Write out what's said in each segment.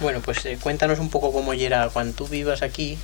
Bueno, pues cuéntanos un poco cómo era cuando tú vivas aquí.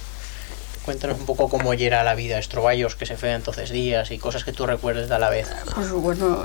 Cuéntanos un poco cómo era la vida, estroballos que se fean entonces días y cosas que tú recuerdes de a la vez. Pues bueno,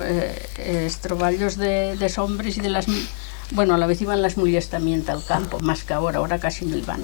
estroballos de hombres y de las... Bueno, a la vez iban las mujeres también al campo, más que ahora casi no iban.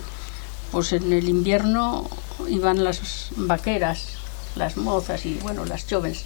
Pues en el invierno iban las vaqueras, las mozas y bueno, las jóvenes,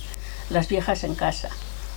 las viejas en casa,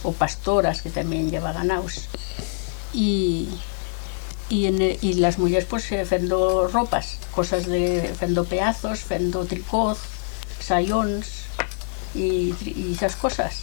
o pastoras que también llevaban ganaus. Y las mujeres pues fendo ropas, cosas de fendo pedazos, fendo tricoz, sayons y esas cosas.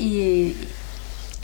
Y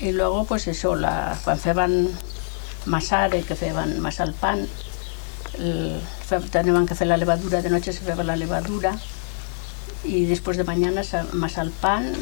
luego pues eso, cuando feban masare, que feban masar pan, tenían que hacer la levadura, de noche se feba la levadura y después de mañana masar pan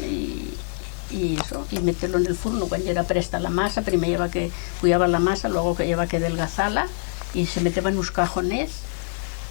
y eso, y meterlo en el furno cuando era presta la masa. Primero lleva que cuidaba la masa, luego que lleva que adelgazarla y se meteba en unos cajones.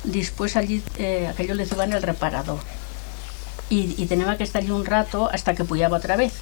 Después allí aquello le llevaban el reparador y tenía que estar allí un rato hasta que puyaba otra vez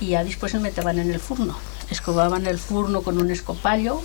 y ya después se meteban en el furno, escobaban el furno con un escopallo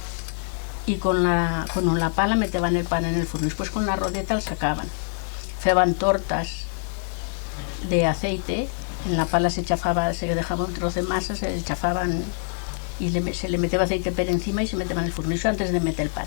y con la pala meteban el pan en el furno. Después con la rodeta lo sacaban, feban tortas de aceite. En la pala se dejaba un trozo de masa, se chafaban y se le metía aceite por encima y se metía en el furno, eso antes de meter el pan.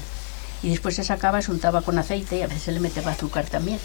Y después se sacaba, se untaba con aceite y a veces se le metía azúcar también.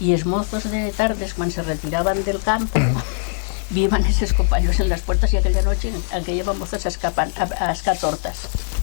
Y los mozos de tardes, cuando se retiraban del campo, vivían esos copallos en las puertas y aquella noche, aquellos mozos a escar tortas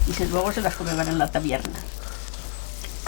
y luego se las comían en la taberna.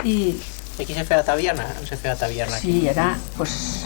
¿Y aquí se fue a taberna? ¿Se fue a taberna? Sí, era pues...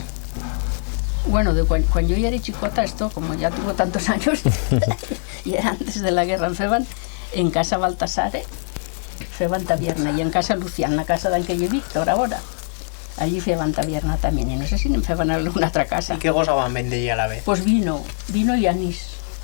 Bueno, cuando yo ya era chicota, esto, como ya tuvo tantos años, y era antes de la guerra, feban en casa Baltasare, feban taberna, y en casa Lucián, la casa de que yo Víctor ahora. Allí feban taberna también, y no sé si me feban alguna otra casa. ¿Y qué gozaban vender ya a la vez? Pues vino y anís.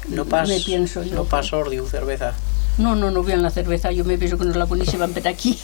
No pas, me pienso yo. No pas ordio, cerveza. No vean la cerveza, yo me pienso que no la conocían por aquí.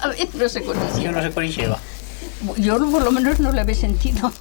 A ver, no se conocía. Yo no se conocía. Yo por lo menos no la había sentido.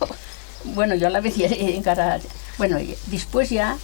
Bueno, yo a la vez encara... Bueno, después ya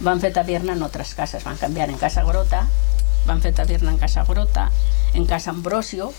van a fer taberna en otras casas, van a cambiar en Casa Grota, van a fer taberna en Casa Grota, en Casa Ambrosio,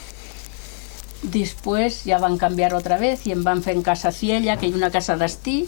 después ya van a cambiar otra vez y van a fer en Casa Ciella, que hay una casa d'Astí,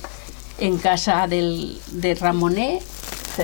en casa de Ramoné,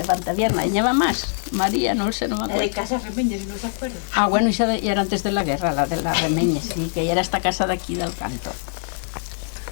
van taberna, y lleva más, María, no sé, no me acuerdo. De Casa Remeñes, ¿no te acuerdas? Ah, bueno, esa ya era antes de la guerra, la de las Remeñes, sí, que ya era esta casa de aquí del canto.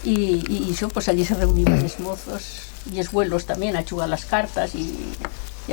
Y eso, pues allí se reunían los mozos y los abuelos también a jugar las cartas y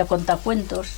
a contar cuentos.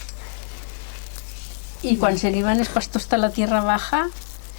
Y cuando se iban los pastors hasta la tierra baja,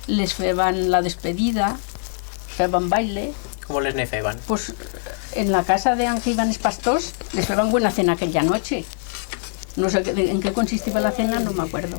les feban la despedida, feban baile. ¿Cómo les nefeban? Pues en la casa de en que iban los pastors, les feban buena cena aquella noche. No sé en qué consistía la cena, no me acuerdo.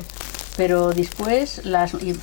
Pero después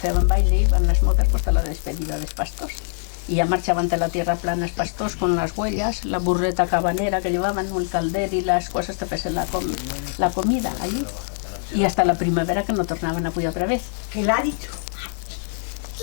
feban baile, iban las mozas pues, hasta la despedida de los pastors. Y ya marchaban de la tierra plana los pastors con las huellas, la burreta cabanera que llevaban, el calder y las cosas para hacer la comida allí. Y hasta la primavera que no tornaban a pujar otra vez. ¿Qué le ha dicho?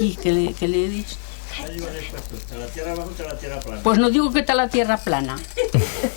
¿Y qué le he dicho? ¿Está la tierra abajo o está la tierra plana? Pues no digo que está la tierra plana.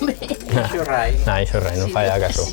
Això rai. No, eso rai, no Sí, falla caso.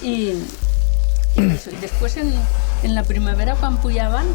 Y después en la primavera cuando pujaban,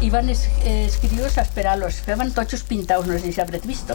iban escribos a esperarlos, feban tochos pintados, no sé si habréis visto,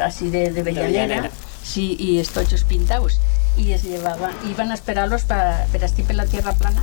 así de vellanera, sí, y tochos pintados, y iban a esperarlos para estar la tierra plana,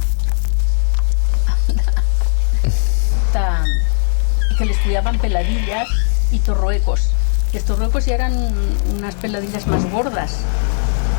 que les cuidaban peladillas y torruecos. Los torruecos ya eran unas peladillas más gordas,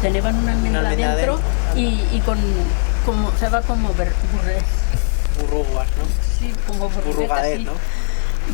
tenían una almendra dentro y como Burrugas, ¿no? sí, como Burrugadet, sí. ¿no?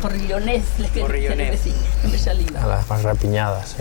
Borrillonez, Borrillonez. no me salía. A las más rapiñadas.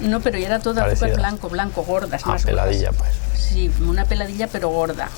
No, pero ya era todo azúcar blanco, gordas, más peladilla, gordas. pues. Sí, una peladilla pero gorda.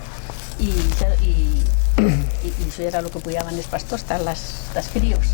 Y eso era lo que cuidaban los pastors, las críos.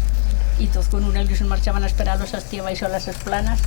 Y todos con un ellos se marchaban a esperarlos a tierra y a las planas.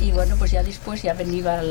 Y bueno, pues ya después ya venía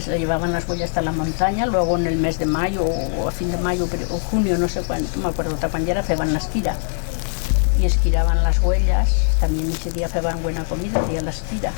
se llevaban las huellas hasta la montaña, luego en el mes de mayo o a fin de mayo o junio, no sé cuándo, no me acuerdo, cuando ya feban la esquira y esquiraban las huellas, también ese día feban buena comida, el día de la esquira,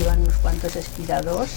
iban unos cuantos esquirados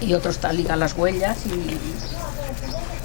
y otros tal ligar las huellas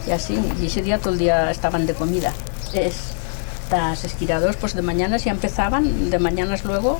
y así. Y ese día todo el día estaban de comida. Estas esquiradores pues de mañanas ya empezaban, de mañanas luego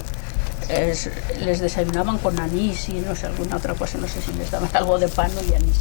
les desayunaban con anís y no sé, alguna otra cosa, no sé si les daban algo de pan y anís.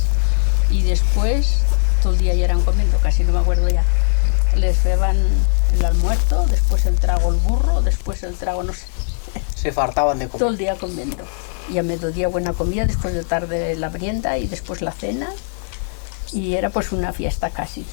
Y después todo el día ya eran comiendo, casi no me acuerdo ya. Les feban el almuerzo, después el trago el burro, después el trago no sé. Se fartaban de comer. Todo el día comiendo. Y a mediodía buena comida, después de tarde la merienda y después la cena. Y era pues una fiesta casi.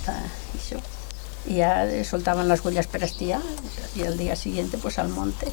Y ya soltaban las huellas para estíar y al día siguiente pues al monte.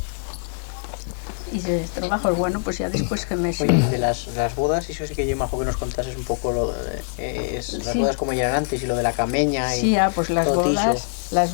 Y de trabajo bueno, pues ya después que me... Oye, de las bodas, eso sí que yo mejor que nos contases un poco las bodas como eran antes y lo de la cameña y sí, pues las todo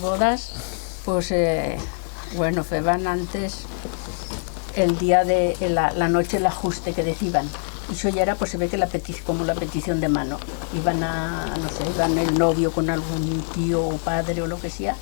bodas, pues bueno, feban antes el día de la noche el ajuste que decían. Y eso ya era, pues se ve que como la petición de mano. Iban iban el novio con algún tío o padre o lo que sea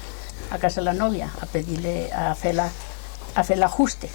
a casa de la novia a pedirle, a hacer el ajuste.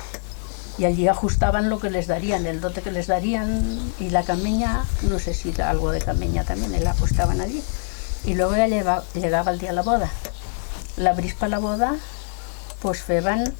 Y allí ajustaban lo que les darían, el dote que les darían y la cameña, no sé si algo de cameña también, la ajustaban allí. Y luego ya llegaba el día de la boda. La brispa la boda, pues feban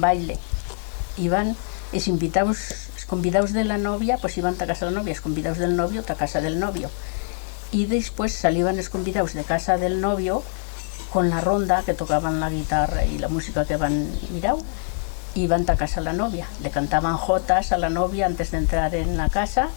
baile. Iban, los convidados de la novia, pues iban a casa de la novia, los convidados del novio a casa del novio. Y después salían los convidados de casa del novio con la ronda, que tocaban la guitarra y la música que van mirado. Iban a casa de la novia, le cantaban jotas a la novia antes de entrar en la casa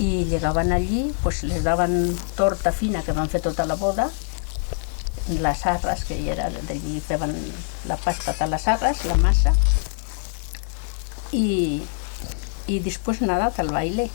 y llegaban allí, pues les daban torta fina que van a hacer toda la boda, las arras, que era de allí feban la pasta para las arras, la masa, y después nada, tal baile.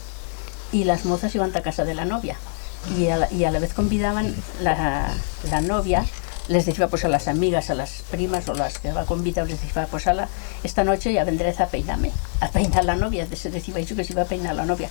Y las mozas iban a casa de la novia y a la vez convidaban la novia. Les decía pues a las amigas, a las primas o las que va convidado, les decía pues esta noche ya vendré a peinarme, a peinar la novia. Se decía eso que se iba a peinar la novia.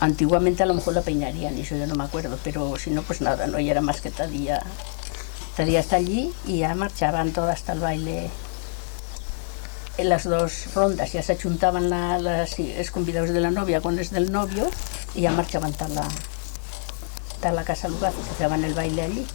Antiguamente a lo mejor la peinarían, y eso yo no me acuerdo, pero si no pues nada, no, y era más que tal día hasta allí y ya marchaban todas hasta el baile. En las dos rondas ya se achuntaban los convidados de la novia con los del novio y ya marchaban a la casa lugar, que hacían el baile allí.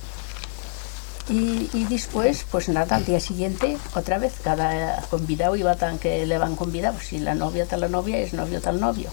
Y después, pues nada, al día siguiente, otra vez, cada convidado iba tan que le van convidados. Si la novia tal la novia, es novio tal novio.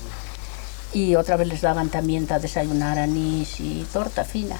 Y otra vez les daban también a desayunar anís y torta fina.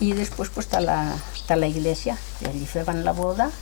Y después, pues está la iglesia, y allí hacían la boda.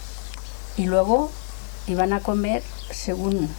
Y luego iban a comer según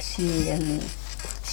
si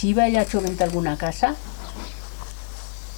iba ella a chovente a alguna casa,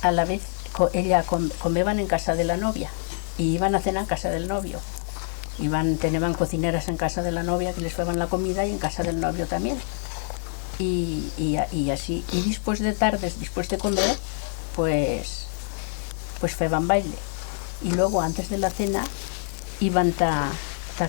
a la vez ella comeban en casa de la novia. Y iban a cenar en casa del novio. Tenían cocineras en casa de la novia que les llevaban la comida y en casa del novio también. Y así. Y después de tardes, después de comer, pues feban baile. Y luego, antes de la cena, iban a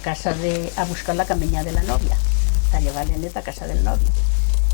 casa a buscar la cameña de la novia, a llevarle a casa del novio.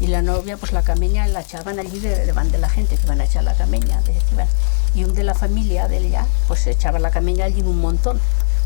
Y la novia, pues la cameña la echaban allí de la gente que iban a echar la cameña. Y un de la familia de ella, pues echaba la cameña allí un montón.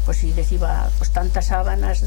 Pues y decía, pues tantas sábanas.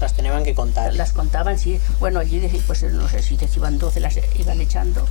Las tenían que contar. Las contaban, sí. Bueno, allí decía, pues no sé si decían 12, las iban echando.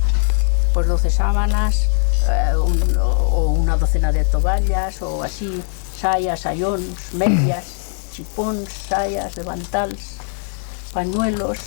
Pues 12 sábanas, o una docena de tovallas, o así, sayas, sayons, medias, chipons, sayas, davantals, pañuelos.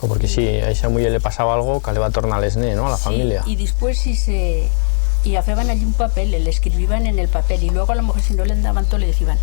Porque si a esa mujer le pasaba algo, que le va a tornar l'esné, ¿no? A la familia. Y después y hacían allí un papel, le escribían en el papel y luego a lo mejor si no le daban todo le decían,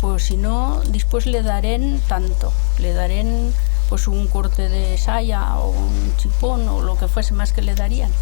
pues si no, después le darán tanto, le darán pues un corte de saya o un chipón o lo que fuese más que le darían.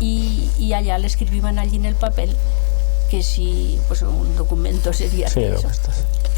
Y allá le escribían allí en el papel que si, pues un documento sería sí, eso,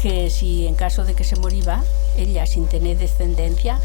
que si en caso de que se moría ella sin tener descendencia,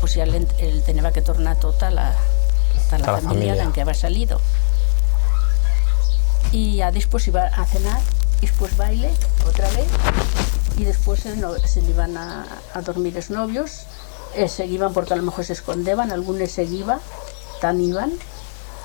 pues ya él tenía que tornar toda la familia en que había salido. Y ya después iba a cenar, después baile otra vez y después se iban a dormir los novios, seguían porque a lo mejor se escondían, algunos seguían, tan iban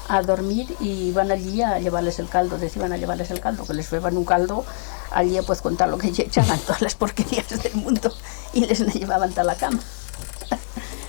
a dormir y iban allí a llevarles el caldo, decían a llevarles el caldo, que les llevaban un caldo allí pues contar lo que echaban, todas las porquerías del mundo y les llevaban a la cama.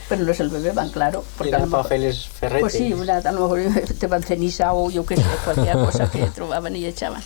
pero no se lo bebeban, claro. Porque a Eran lo mejor- papeles ferrete. Pues sí, a lo mejor te van ceniza o yo qué sé, cualquier cosa que trobaban y echaban.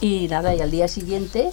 Y nada, y al día siguiente,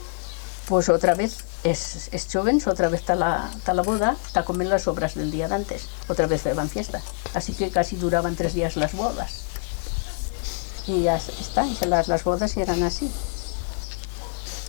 pues otra vez es jóvenes, otra vez está la boda, está a comer las sobras del día de antes, otra vez beban fiesta. Así que casi duraban 3 días las bodas. Y ya está, y las bodas eran así.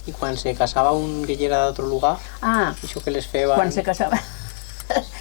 I quan se casava un que era d'altre lugar, Ah, això que les feien... cuando se casaba,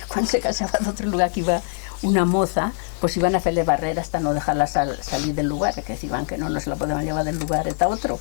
cuando se casaba de otro lugar que iba una moza, pues iban a hacerle barrera hasta no dejarla salir del lugar, que decían que no se la podían llevar del lugar a otro.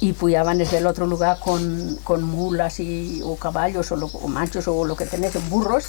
Y puyaban desde el otro lugar con mulas o caballos o machos o lo que tenés, burros,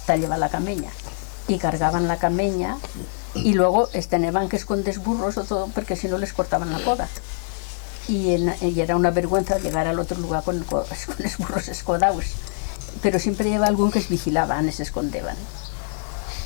hasta llevar la cameña. Y cargaban la cameña y luego tenían que esconder burros o todo porque si no les cortaban la coda. Y era una vergüenza llegar al otro lugar con los burros escodados. Pero siempre llevaba algún que les vigilaban y se escondían.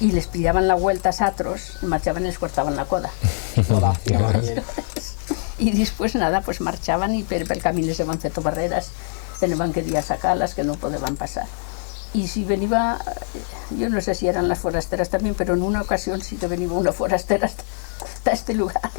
Y les pillaban la vuelta a atros, marchaban y les cortaban la coda. Toda, fiaven gent. Y después nada, pues marchaban y por el camino se van haciendo barreras, tenían que ir a sacarlas que no podían pasar. Y si venía, yo no sé si eran las forasteras también, pero en una ocasión sí que venía una forastera hasta este lugar.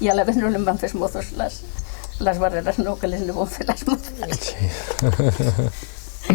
Y a la vez no les van a hacer mozos las barreras, no, que les van a hacer las mozas.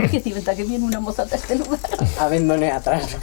Que si ven que viene una moza hasta este lugar. Havent-ne atrás.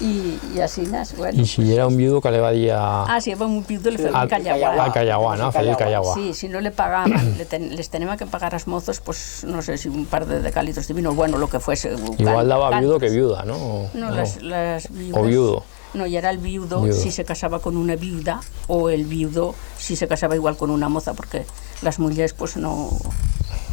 Y así, bueno. I si era un viudo que le va dir a... Ah, si iba un viudo le feia a un callaguà. Callaguà, no? A fer el Callaguà. Sí, si no le pagaban, les tenían que pagar a los mozos, pues no sé si un par de decalitros de vino, bueno, lo que fuese. Igual daba viudo que cantos. viuda, ¿no? O- No, o- las viudas. O viudo. No, y era el viudo, Viudo. si se casaba con una viuda, o el viudo si se casaba igual con una moza, porque las mujeres, pues no,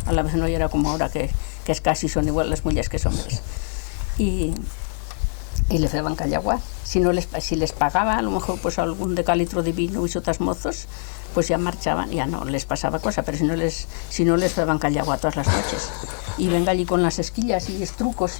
a la vez no era como ahora, que es casi son igual las mujeres que son hombres. Y le feban callaguà. Si les pagaba, a lo mejor pues algún decalitro de vino y otras mozos, pues ya marchaban, ya no les pasaba cosa, pero si no les feban callaguà todas las noches. Y venga allí con las esquillas y estrucos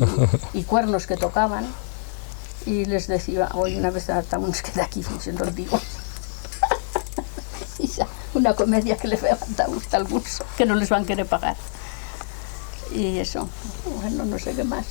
y cuernos que tocaban, y les decía, hoy una vez hasta uns queda aquí, si no os digo. Y ya, una comedia que les feban a algunos, que no les van a querer pagar. Y eso, bueno, no sé qué más.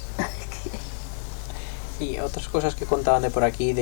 Y otras cosas que contaban de por aquí,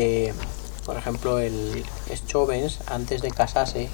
por ejemplo, los jóvenes, antes de casarse,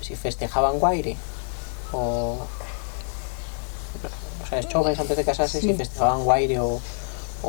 si festejaban guaire, o sea, los jóvenes antes de casarse, Sí. si festejaban guaire o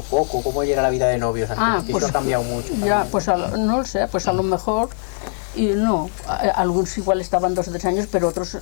poco, ¿cómo era la vida de novios antes? Ah, Que pues, eso ha cambiado mucho. Ya, también. pues no lo sé, pues a lo mejor, y no, algunos igual estaban 2 o 3 años, pero otros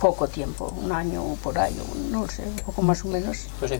poco tiempo, 1 año o por ahí, no lo sé, un poco más o menos. Pues se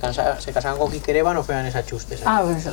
casaban con qui quereban o fean esas chustes. Pues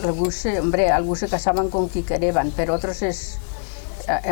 algunos se casaban con qui quereban, pero otros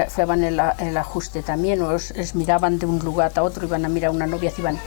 feban el ajuste también, o es miraban de un lugar a otro, iban a mirar una novia, iban,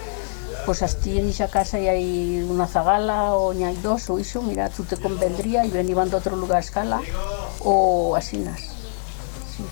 pues así en esa casa y hay una zagala o ni hay 2 o eso, mira, tú te convendría y venían de otro lugar a escala o así. Sí.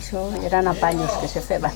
Eso eran apaños que se feban.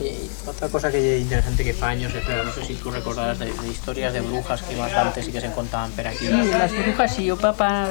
Y otra cosa que es interesante que fa años, pero no sé si tú recordarás de historias de brujas que más antes y que se contaban por aquí. Sí, las brujas, sí, yo papá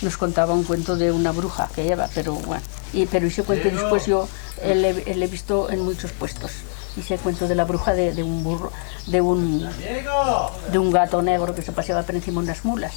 nos contaba un cuento de una bruja que lleva, pero bueno, pero ese cuento después yo le he visto en muchos puestos. Ese cuento de la bruja de un burro, de un gato negro que se paseaba por encima de unas mulas.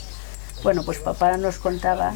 Bueno, pues papá nos contaba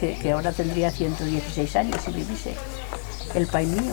que ahora tendría 116 años si viviese, el pai mío,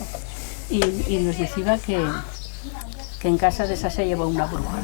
y nos decía que en casa de esa se llevaba una bruja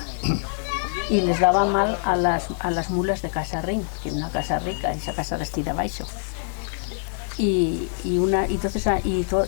y les daba mal a las mulas de Casa Rin, que era una casa rica, esa casa vestida baixo. Y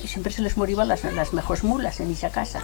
siempre se les morían las mejores mulas en esa casa.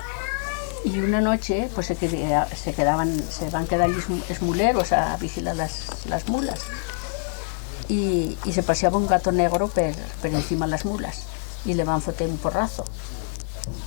Y una noche pues se van a quedar los muleros a vigilar las mulas. Y se paseaba un gato negro por encima de las mulas y le van a foter un porrazo.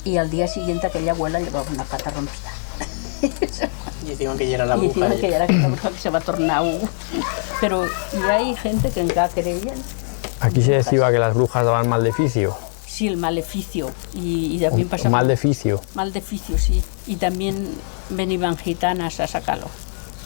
Y al día siguiente aquella abuela llevaba una pata rompida. Y decían que ya era la Y bruja. decían que ya era la bruja que se va a tornar. Pero ya hay gente que encara creían. Aquí se decía que las brujas daban maleficio. Sí, el maleficio. Y también pasaba. Maleficio. Maleficio, sí. Y también venían gitanas a sacarlo.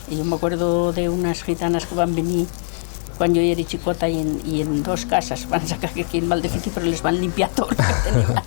Y yo me acuerdo de unas gitanas que van a venir cuando yo era chicota y en 2 casas van a sacar aquí el maleficio, pero les van a limpiar todo lo que tenían.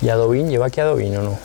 ¿Y adovín? ¿Lleva aquí adovín o no?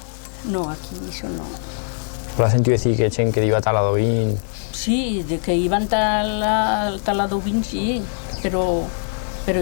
No, aquí eso no. Tu l'has sentit dir que hi ha gent que diu a Taladovin? Sí, de que iban taladovin, sí, pero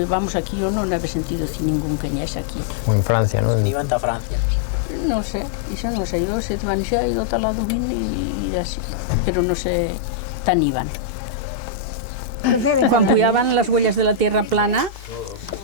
vamos, aquí yo no había sentido ningún queñés aquí. O en Francia, no? Iban a Francia. No sé, eso no sé, yo sé, van a ido taladovin y así, pero no sé, tan iban. Quan pujaven les huelles de la tierra plana,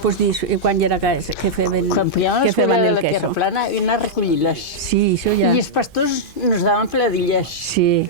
pues, quan era que feien Quan pujaven les feien huelles de el la tierra queso. plana i anar a recollir-les. Sí, això ja. I els pastors nos daban peladillas. Sí.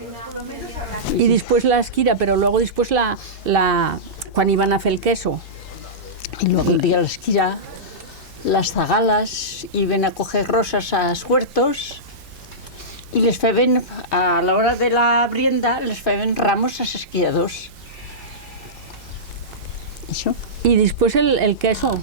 Y después la esquira, pero luego después cuando iban a hacer el queso. Y luego el día de la esquira, las zagalas iban a coger rosas a huertos y les feien, a la hora de la brienda, les feien ramos a esquiadors. Això. Y después el queso,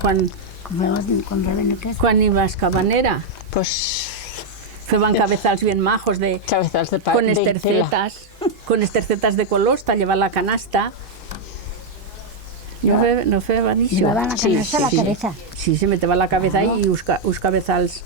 cuando ibas cabanera, Pues feban cabezals bien majos de cabezals de pan con de tela. con estercetas de colors, llevar la canasta. No feban això. Llevaban la canasta a la cabeza. Sí, se meteba la cabeza y us cabezals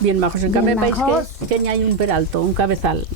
bien majos. En cambio, Bien país majos. que hay un peralto, un cabezal.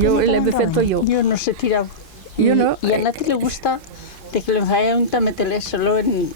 Yo le he feito yo. Yo no sé tirar. Yo no. Y a Nati le gusta de que le vaya un tametele solo en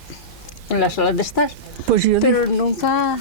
la sala de estar. Pues yo Pero nunca...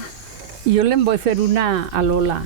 yo le voy a hacer una a Lola,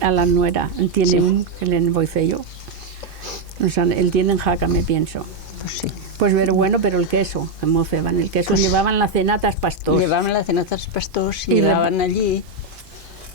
a la nuera. Tiene Sí. un que le voy a hacer yo. O sea, él tiene en jaca, me pienso. Pues sí. Pues pero bueno, pero el queso, que mofeban el queso, Pues llevaban la cenata pastos. Llevaban la cenata als pastors Y y la- llevaban allí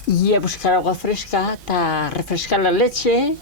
y a buscar agua fresca, a refrescar la leche.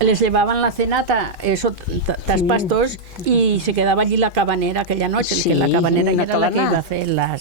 Les llevaban la cenata, eso, tas pastos, y se quedaba allí la cabanera aquella noche, Sí, que la cabanera una era la que cabana. iba a hacer la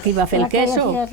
que iba a hacer el queso.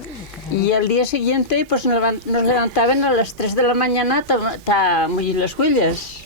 Y al día siguiente pues nos levantaban a las 3 de la mañana a mullir las huellas.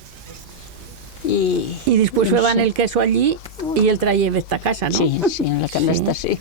Y después no llevaban sé. el queso allí y él traía esta casa, ¿no? Sí, sí, en la canasta sí.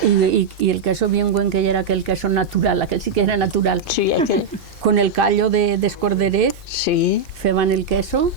Y el queso bien buen que era aquel queso natural, aquel sí que era natural. Sí, aquel. Con el callo de escorderez, Sí. feban el queso.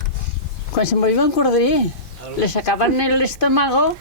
Cuando se movían corderí, le sacaban el estómago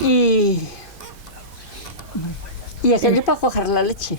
y aquello para cuajar la leche.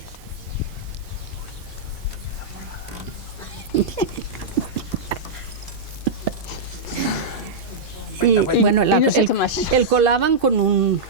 Y bueno, y no sé qué más. el colaban con un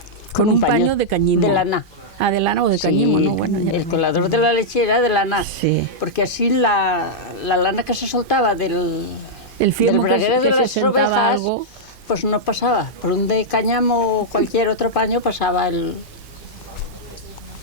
paño de cañimo. De lana. Ah, de lana o de cañimo, ¿no? Bueno, ya el colador de la leche era de lana. Sí. Porque así la lana que se soltaba del fiemo que braguero de se las sentaba ovejas, algo. pues no pasaba. Por un de cáñamo o cualquier otro paño pasaba el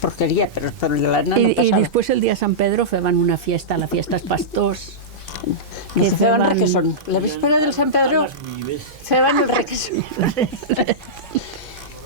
porquería, pero por la lana no Y pasaba. después el día San Pedro feban una fiesta, la fiesta es pastors. No que se feban feban- requesón. La víspera del San Pedro feban el requesón.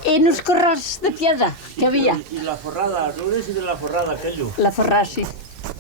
En unos corrals de piedra que había. Y la forrada, no les de la forrada aquello. La forrada, sí.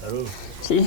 Claro. Sí.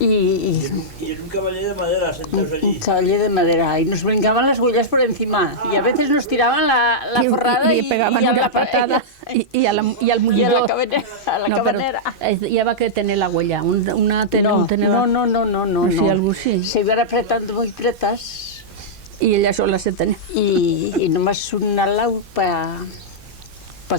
y Y en un caballero de madera sentados un allí. caballero de madera. Y nos brincaban las huellas por encima. Y a veces nos tiraban la forrada y pegaban a una la patada y al y a mullidor. la cabanera. A la No, pero cabanera. lleva que tener la huella, una No, teneba. no. Sí, algo sí. Se iban apretando muy pretas Y ella sola se tenía. y nomás un alau para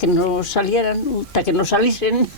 que no salieran, para que no saliesen,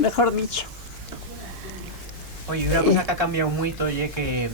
mejor dicho. Oye, una cosa que ha cambiado mucho, oye, que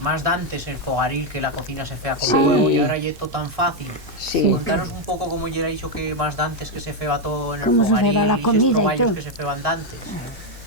más d'antes el fogaril, que la cocina se fea con Sí. fuego, y ahora ya todo tan fácil. Sí. Contaros un poco cómo ya era dicho que más d'antes que se feba todo en el Cómo se fogaril, feba la y comida y estroballos todo. que se feban d'antes.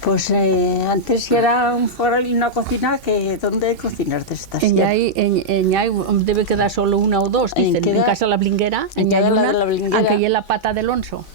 Pues antes era un foral y una cocina que ¿dónde cocinar de estas? En Ñay debe quedar solo una o dos, dicen. En casa la blinguera, en en Ñay queda la una, de la blinguera. aunque ya la pata del onso.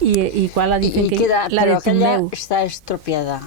Y cuál la dicen Y que queda, la pero de aquella Tumbeu. está estropeada.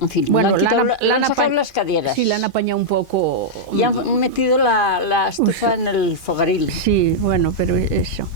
En fin, Bueno, le han la han sacado apa- las caderas. Sí, la han apañado un poco. Y han metido la estufa en el fogaril. Sí, bueno, pero eso.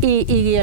Y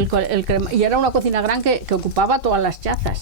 era una cocina gran que ocupaba todas las chazas,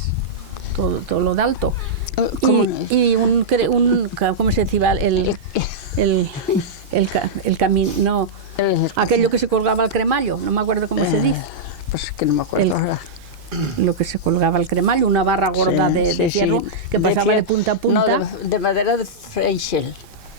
todo lo de alto. ¿Cómo? Y ¿cómo se decía? El camino, no, aquello que se colgaba al cremallo, no me acuerdo cómo se dice. Pues que no me acuerdo ahora. Lo que se colgaba al cremallo, una barra gorda Sí, de sí, fierro sí. que pasaba de fier- punta a punta. No, de madera de Freixel.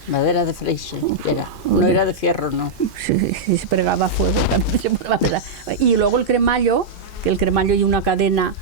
Madera de Freixel era. No era de fierro, no. Sí, se pregaba fuego. También se pregaba. Y luego el cremallo que el cremallo y una cadena.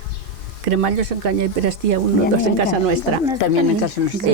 Cremallos en Caña y Perastía, dos en casa nuestra. También en casa nuestra.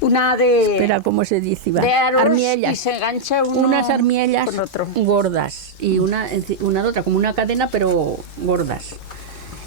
Una de... Espera, ¿cómo se dice? De aros armiellas. Y se engancha unas armiellas con otro. Gordas y una de otra, como una cadena, pero gordas.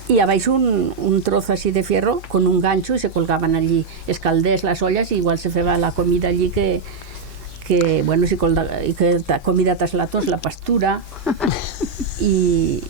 Y habéis un trozo así de fierro con un gancho y se colgaban allí escaldés las ollas y igual se feba la comida allí que bueno, si comida tras la tos, la pastura y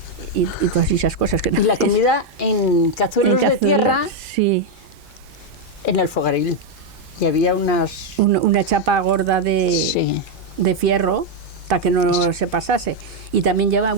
todas esas cosas. Y la comida en cazuelos de tierra, sí, en el fogaril. Y había una chapa gorda de fierro para que no se pasase. Y también lleva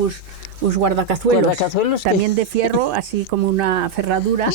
guardacazuelos también de fierro, así como una ferradura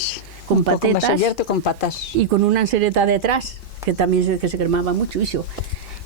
con patetas. Más abierto, con patas. Y con una ansereta detrás, que también se cremaba mucho eso.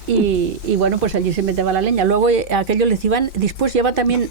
Y bueno, pues allí se metía la leña. Luego aquello les iban, después lleva también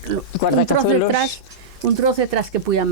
un trozo detrás que puya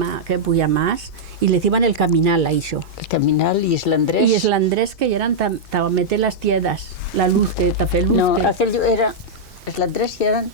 más y le iban el caminal a eso. El caminal y eslandrés. Y eslandrés que eran para meter las tiedas, la luz que tafe luz. No, aquello era eslandrés y eran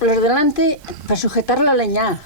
los delante para sujetar la leña.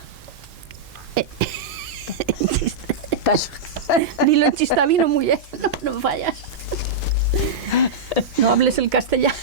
Dilo en chistavino, mujer, no fallas. No hables el castellano.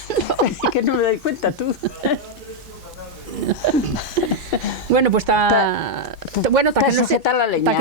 Que no me doy cuenta tú. Bueno, pues para que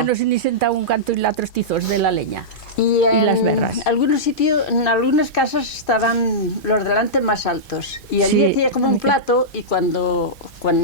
no se ni senta un canto y latros tizos de la leña y las berras. En algunos sitios, en algunas casas estaban los delante más altos y allí hacía como un plato y cuando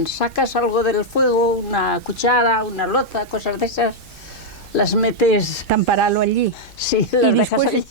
sacas algo del fuego, una cuchara, una lota, cosas de esas, las metes... Tamparalo allí. Sí,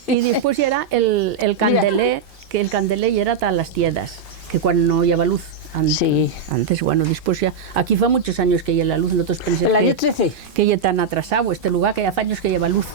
y después era el candelé, que el candelé ya era para las tiedas, que cuando no lleva luz. Antes, bueno, después ya... Aquí fue muchos años que lleva la luz, nosotros pensamos el año 13. Que ya tan atrasado este lugar, que ya hace años que lleva luz.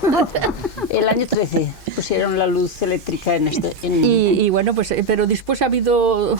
El año 13 pusieron la luz eléctrica en este... Y bueno, pues, pero después ha habido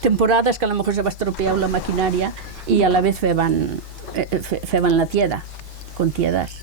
temporadas que a lo mejor se va estropeado la maquinaria y a la vez feban la tieda, con tiedas.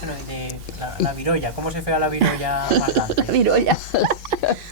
Bueno, y de la virolla, ¿cómo se fea la virolla más grande? La virolla.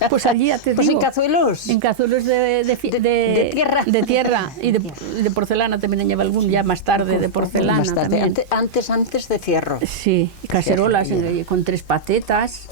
Pues allí ya te digo. En cazuelos. En cazuelos de tierra y de porcelana también lleva algún, ya más tarde de porcelana también. Antes de fierro. Sí, cacerolas con 3 patetas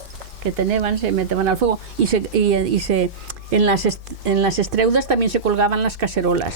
que tenían, se metían al fuego y en las estreudas también se colgaban las cacerolas.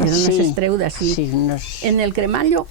Eran las estreudas, sí. En el cremallo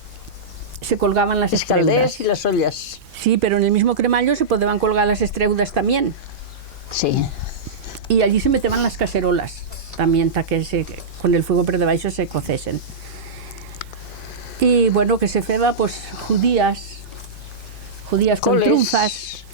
se colgaban las escaldés y las ollas. Sí, pero en el mismo cremallo se podían colgar las estreudas también. Sí. Y allí se metían las cacerolas también para que con el fuego por debajo se cocesen. Y bueno, que se feba pues judías con trunfas,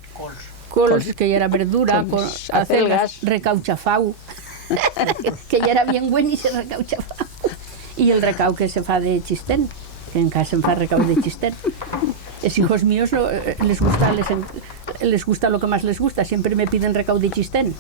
cols que ya era verdura, con acelgas, recauchafau, que ya era bien bueno y se recauchafau. Y el recau que se fa de chistén, que en casa se fa recau de chistén. Los hijos míos les gusta lo que más les gusta, siempre me piden recau de chistén,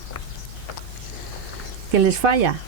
que les falla.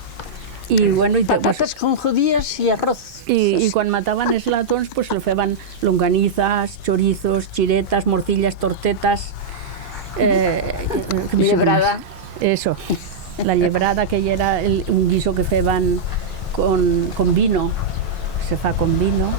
Y bueno, patatas con judías y arroz. Y cuando mataban es latons, pues le feban longanizas, chorizos, chiretas, morcillas, tortetas, llebrada. Eso, la llebrada, que ya era un guiso que feban con vino, se fa con vino.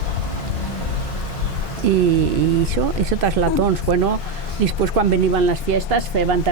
Y eso tras latons. Bueno, después cuando venían las fiestas feban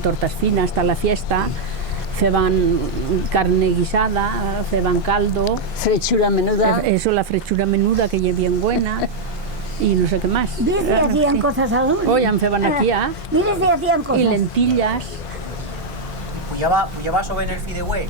tortas finas hasta la fiesta, feban carne guisada, feban caldo, frechura menuda, eso, la frechura menuda, que es bien buena, y no sé qué más. Diles que hacían cosas adultas. Hoy feban aquí, Diles que hacían cosas. Y lentillas. ¿Puyaba sobre el fideué?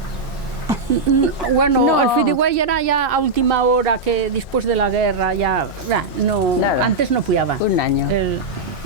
Bueno, no. El fideué era ya a última hora, que después de la guerra ya no, antes no puyaba. Un año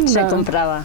se compraba.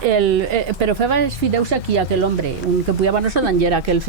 Pero feba els fideus aquí aquel hombre, un que puyaba no se danllera, que el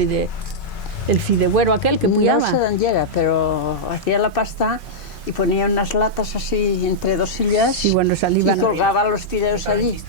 fideuero aquel que puyaba. No se danllera, pero hacía la pasta y ponía unas latas así entre 2 sillas, y bueno, salían, y colgaba los fideos allí.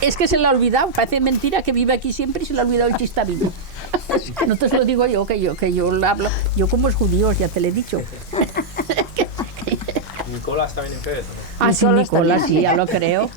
Es que se le ha olvidado, parece mentira que vive aquí siempre y se le ha olvidado el chistavino. No te lo digo yo, que yo hablo, yo como es judío, ya te lo he dicho. Nicolás también en Febes. Ah, sí, Micolas Nicolas, también. sí, ya lo creo.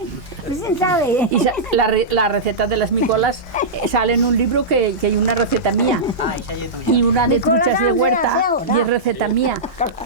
¿Quién sabe? Y la receta de las micolas sale en un libro que hay una receta mía. Ah, esa es tuya. Y una de Nicolas truchas de Ángel huerta, hace ahora. y es receta mía,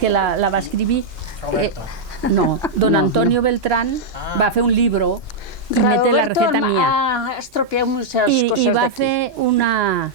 que la va a escribir. Roberto. No, don Antonio Beltrán va a hacer un libro y mete la Roberto receta mía. ha estropeado muchas cosas Y va de a aquí. hacer una...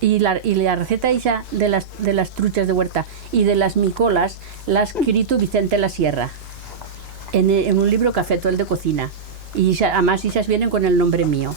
Y la receta esa de las truchas de huerta y de las micolas la ha escrito Vicente La Sierra en un libro que ha hecho el de cocina. Y además esas vienen con el nombre mío.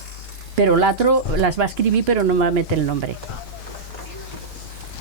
Pero el otro las va a escribir pero no va a meter el nombre.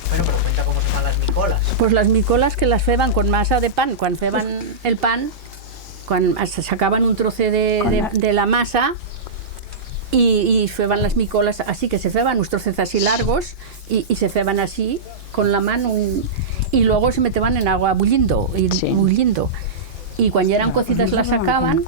Bueno, pero cuenta cómo se llaman las micolas. Pues las micolas que las feban con masa de pan. Cuando feban el pan, cuando sacaban un trozo de la masa y feban las micolas así, que se feban unos trozos así largos y se feban así con la mano y luego se meteban en agua bulliendo. Y cuando ya eran cocidas las sacaban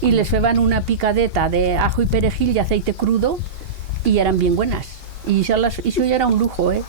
y les feban una picadeta de ajo y perejil y aceite crudo y eran bien buenas. Y eso ya era un lujo, ¿eh?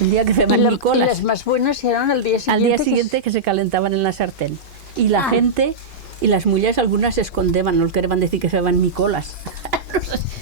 El día que feban Y micolas. las más buenas eran al día siguiente. Al día siguiente que se calentaban en la sartén. Y la gente y las mujeres algunas se escondeban, no querían decir que feban micolas.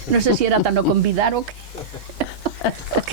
No sé si era tan no convidar o qué. Lo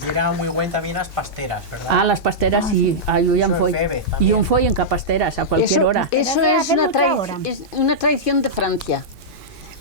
que era muy buen también las pasteras, ¿verdad? Ah, las pasteras sí. Ah, yo ya Eso fui. en Febe Y también. yo fui en capasteras a cualquier hora. Eso Pero es hace una, mucha hora. es una tradición de Francia.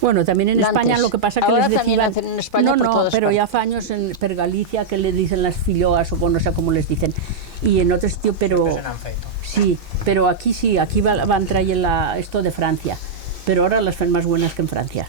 Bueno, también en Antes. España lo que pasa que Ahora les también decían... hacen en España no, por toda pero España. ya hace años per Galicia que le dicen las filloas o no sé cómo les dicen. Y en otro sitio, pero... Siempre se han feito. Sí, pero aquí sí, aquí van trayendo esto de Francia. Pero ahora las fan más buenas que en Francia.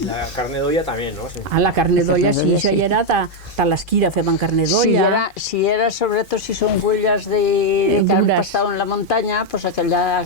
Y la carne de olla también, ¿no? Sí. A la carne d'olla, sí, d'olla, això sí. ja era ta l'esquira, feien carne d'olla. Si era sobre todo si son huellas de que han Duras. pasado en la montaña, pues aquella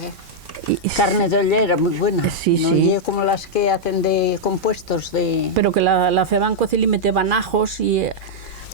carne de olla era muy buena. Sí, no sí. Y como las que hacen de compuestos de Però que la feien cocer i li meteven ajos i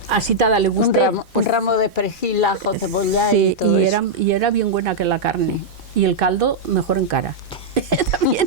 así tada le un gusta. ramo de perejil, ajo, cebolla y Sí, todo eso. y era bien buena que la carne. Y el caldo, mejor en cara. También.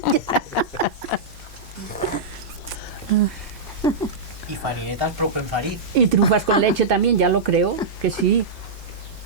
Y farinetas propio en farid. Y trufas con leche también, ya lo creo, que sí.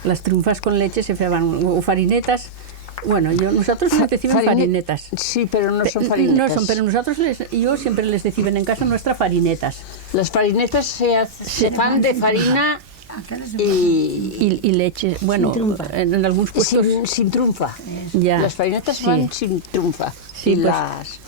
Las trufas con leche se feban, o farinetas. Bueno, nosotros les decimos farinetas. Sí, pero no son farinetas. No son, pero nosotros, yo siempre les decimos en casa nuestras farinetas. Las farinetas se fan de farina y Y leche, bueno, en algunos puestos... sin trunfa. Ya, Las farinetas sí. van sin trunfa. Sí, Y pues- las...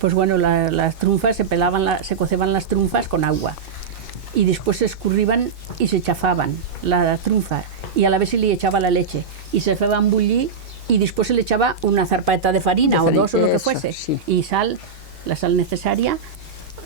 Pues bueno, las trunfas, se coceban las trunfas con agua. Y después se escurriban y se chafaban la trunfa. Y a la vez se le echaba la leche. Y se feban bullir y después se le echaba una zarpeta de farina o dos o lo que eso, fuese. sí. Y sal, la sal necesaria,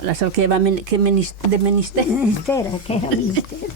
la sal que va de menester. Ministera, que era ministera.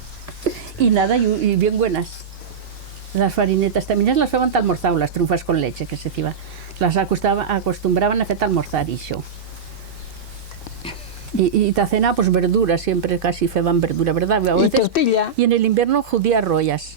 Y nada, y bien buenas. Las farinetas también las feban almorzado, las trunfas con leche que se hacía. Las acostumbraban a hacer almorzar eso. Y ta cena, pues verduras, siempre casi feban verdura, ¿verdad? A Y veces- tortilla. Y en el invierno judías rollas.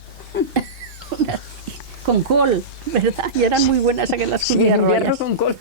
Con col, ¿verdad? Y eran muy buenas aquellas Sí, judías en invierno rollas. con col.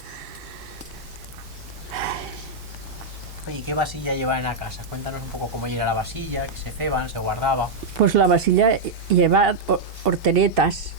Oye, ¿qué vasilla lleva en la casa? Cuéntanos un poco cómo era la vasilla, que se ceban, se guardaba. Pues la vasilla lleva horteretas,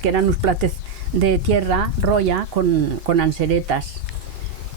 que eran unos platos de tierra roya con anseretas.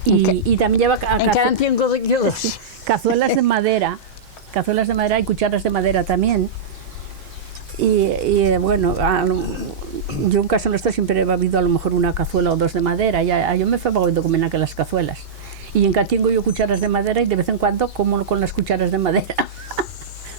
Y también lleva En cada tengo yo dos. cazuelas de madera y cucharas de madera también. Y bueno, yo en casa nuestra siempre he habido a lo mejor una cazuela o dos de madera. Yo me fue de comer aquellas cazuelas. Y en casa tengo yo cucharas de madera y de vez en cuando como con las cucharas de madera.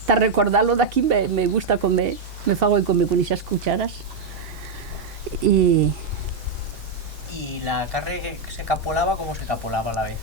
Para recordarlo de aquí me gusta comer, me fago y comer con esas cucharas. Y Y la carne que se capolaba, ¿cómo se capolaba a la vez?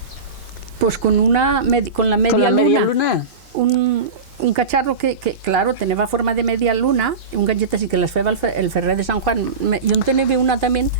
pues con la media Con la media luna. luna. Un cacharro que, claro, tenía forma de media luna, un galleta así que las feba el Ferrer de San Juan. Yo tenía una también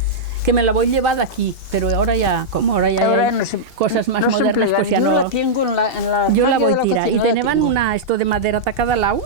que me la voy a llevar de aquí, pero ahora ya hay no se- cosas más no se modernas, emplea. pues ya Yo no. la tengo en la Yo la armario voy de a tirar. Y cocina, la tenían tengo. esto de madera tacada al lado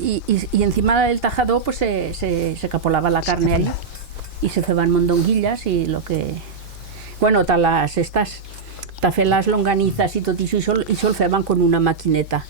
y encima del tajador pues se capolaba la carne ahí y se feban mondonguillas y lo que... Bueno, las las longanizas y todo eso y sol feban con una maquineta.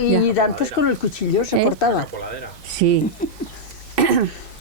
Y Ya. antes con el cuchillo se ¿Eh? cortaba. Coladera. Sí.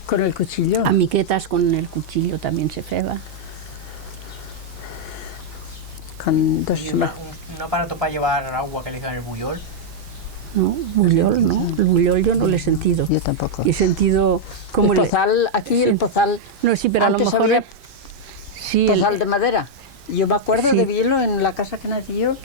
Con el cuchillo. A miquetas con el cuchillo también se feba. Con dos... ¿Y un aparato para llevar agua que le llaman el bullol? No, bullol, no. El bullol yo no lo he sentido. Yo tampoco. Y he sentido como El pozal, aquí el pozal... No, sí, pero a lo antes mejor... había Sí, pozal de madera. Yo me acuerdo Sí. de verlo en la casa que nací yo,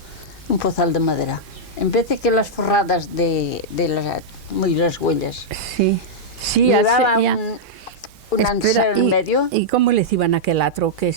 un pozal de madera. En vez de que las forradas de las huellas. sí. Sí, llevaba ya. un ansero en medio. ¿Y cómo le iban aquel atro que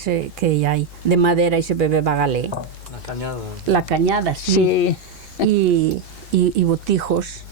hay de madera y se bebe bagalé? La cañada. La cañada, sí. Y botijos.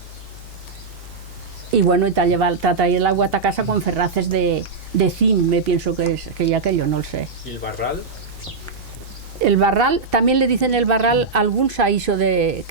Y bueno, y trata el agua a casa con ferraces de zinc, me pienso que ya aquello, no lo sé. ¿Y el barral? El barral, también le dicen el barral algún saíso que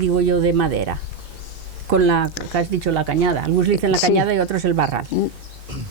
digo yo de madera, con la que has dicho la cañada. Algunos le dicen la Sí. cañada y otros el barral.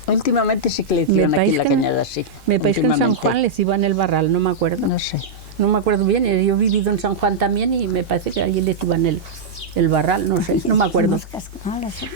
Últimamente sí que le hicieron Me aquí parece la que- cañada, sí. Me parece que en San últimamente. Juan le iban el barral, no me acuerdo. No sé. No me acuerdo bien, yo he vivido en San Juan también y me parece que allí le iban el barral, no sé, no me acuerdo. Moscas, no lo sé.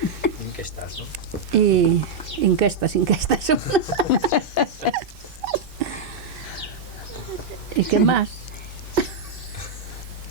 ¿En qué estás, no? Y inquestas. ¿Y qué más?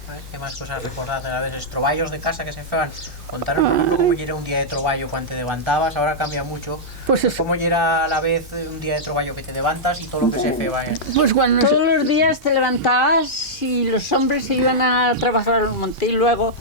A ver, ¿qué más cosas recordad de la vez? Los troballos de casa que se feban. Contaron un poco cómo era un día de troballo cuando te levantabas, ahora cambia mucho. Pues eso. Cómo era a la vez un día de troballo que te levantas y todo lo que se feba. Pues cuando Todos los días te levantabas y los hombres se iban a trabajar al monte y luego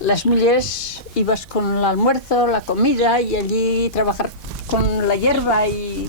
las mujeres ibas con el almuerzo, la comida y allí trabajar con la hierba y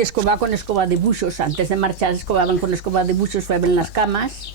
escobar con escoba de buchos. Antes de marchar escobaban con escoba de buchos, feban las camas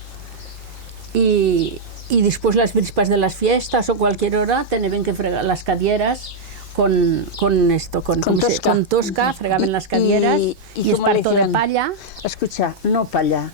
y después las vísperas de las fiestas o cualquier hora tenían que fregar las cadieras con tosca, fregaban las cadieras y ¿cómo le esparto de decían? palla. Escucha, no palla.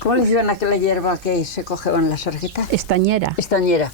¿Cómo le hicieron aquella hierba que se cogía en la sarjeta? Estañera, Estañera.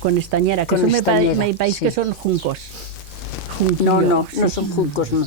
con estañera, que Con eso me estañera, parece sí. que son juncos. No, no Junquillo. son juncos, no.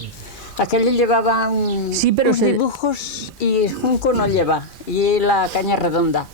Aquello llevaba Sí, pero unos se- dibujos y el junco no lleva. Y la caña redonda.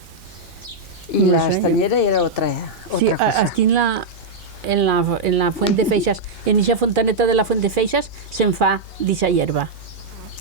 Y No la sé. estañera era otra Sí, cosa. aquí en la Fuente Feixas, en esa fontaneta de la Fuente Feixas, se fa d'esa hierba.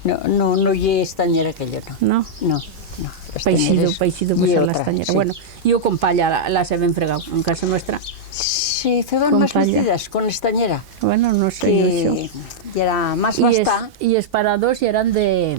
No lleva estañera aquello, no. No? No, no. la estañera es- Paixido y pues a la otra, estañera. sí. Bueno, yo con palla las he fregado en casa nuestra. Se feban Con más palla. vestidas con estañera. Bueno, no sé yo Que eso. y era más Y vasta. es parados y eran de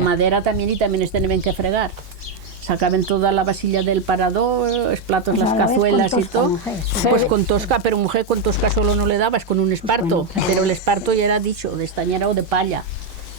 madera también y también tenían que fregar. Sacaban toda la vasilla del parador, los platos, O sea, las a la vez con cazuelas y tosca, todo. mujer. Pues con tosca, pero mujer con tosca solo no le dabas, con un esparto. Pero el esparto ya era dicho, de estañera o de palla,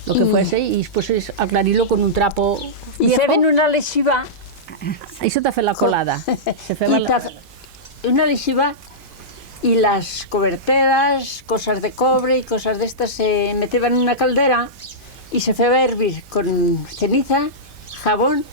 lo que fuese, y después es aclarirlo con un trapo Y viejo. feben una lexiva. Eso te hace la colada. Se feba Y la- una lesiva y las coberteras, cosas de cobre y cosas de estas se metían en una caldera y se fue a hervir con ceniza, jabón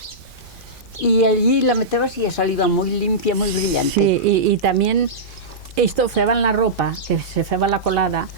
y allí la metías y ya salía muy limpia, muy brillante. Sí, y también esto freban la ropa, que se feba la colada,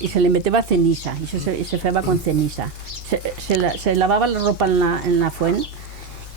y se le meteba ceniza, y se feba con ceniza. Se lavaba la ropa en la fuente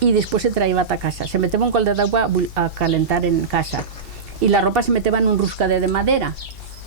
y después se traía a casa. Se meteba un colde d'agua a calentar en casa. Y la ropa se meteba en un ruscade de madera,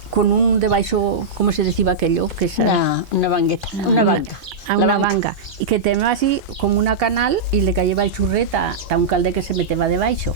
con un debaixo, ¿cómo se decía aquello? Que es, Una banqueta, una banca. a La una banca. banca. Y que tenía así como una canal y le caía el churret a un calde que se meteba debaixo.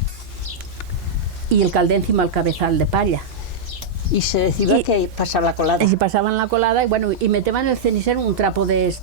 Y el calde encima el cabezal de palla. Y se decía Y- que pasaba la colada. Y pasaban la colada y bueno, y meteban el cenicero un trapo de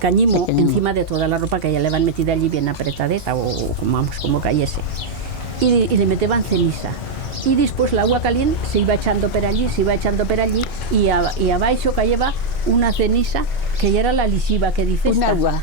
cañimo, De cañimo. encima de toda la ropa que ya le van metida allí bien apretadeta o como cayese. Y le meteban ceniza. Y después el agua caliente se iba echando por allí y abaixo cayeba una ceniza que ya era la lisiva que dices. Un agua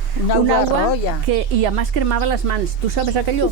roya. Que y además cremaba las manos. ¿Tú sabes aquello?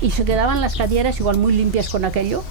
Y se quedaban las cadieras igual muy limpias con aquello.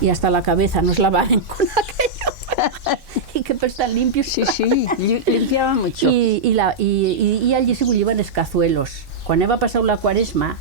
Y hasta la cabeza nos lavaban con aquello. Y que pues tan limpios. Sí, sí, limpiaba mucho. Y allí se bullían escazuelos. Cuando iba pasado la cuaresma,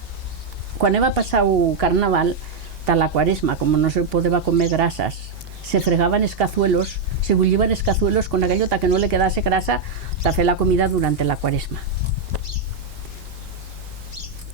cuando iba pasado carnaval, ta la cuaresma, como no se podía comer grasas, se fregaban escazuelos, se bullían escazuelos con aquello para que no le quedase grasa para hacer la comida durante la cuaresma.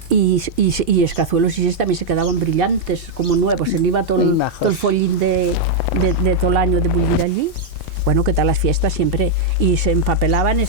Y escazuelos y también se quedaban brillantes, como nuevos, se le iba todo Muy el majos. follín de todo el año de bullir allí. bueno, que tal las fiestas siempre, y se empapelaban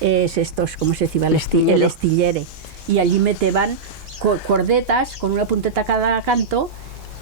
estos, ¿cómo se decía? El estillere, y allí meteban cordetas con una punteta a cada canto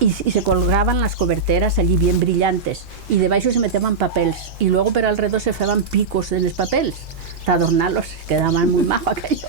y se colgaban las coberteras allí bien brillantes, y debajo se meteban papels, y luego por alrededor se feban picos en los papels para adornarlos, quedaban muy majo aquello.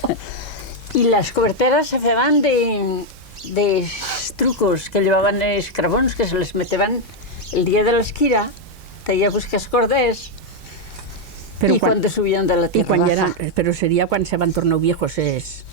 Y las coberteras se feban de trucos que llevaban los carbons, que se les meteban el día de la esquira, tallaban los corders, Pero y cuando subían de la tierra baja. Pero sería cuando se van tornado viejos,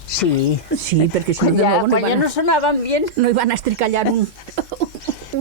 Sí. Sí, porque si no, de Quan luego ja no sonaven bien, no iban a estricallar quan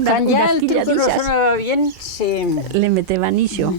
ja unas el truco no quilladillas. sonava bien, Le meteban iso.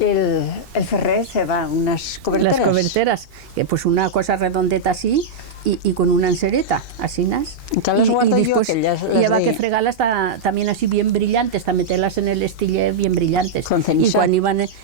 el ferrer feba unas coberteras. Las coberteras, que pues una cosa redondeta así y con una ensereta, así nas. Ya las guardo yo, después aquellas, las lleva de- que fregarlas también así bien brillantes, para meterlas en el estille bien brillantes. Con ceniza.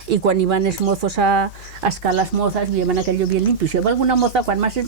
Y cuando iban es mozos a escalas mozas, llevan aquello bien limpio. Si lleva alguna moza, cuando más en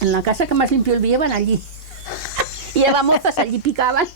la casa que más limpio el llevan allí. Y lleva mozas allí picaban.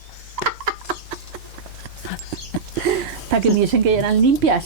Para que viesen que eran limpias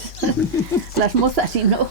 las mozas y no.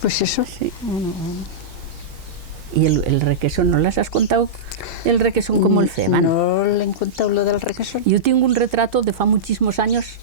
Pues eso. Sí. Y el requesón, ¿no las has contado? El requesón como el feban. No le he contado lo del requesón. Yo tengo un retrato de fa muchísimos años,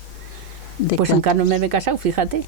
¿De pues cuánto? encara no me he casado, fíjate.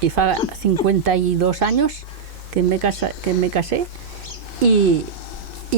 Y fa 52 años que me casé y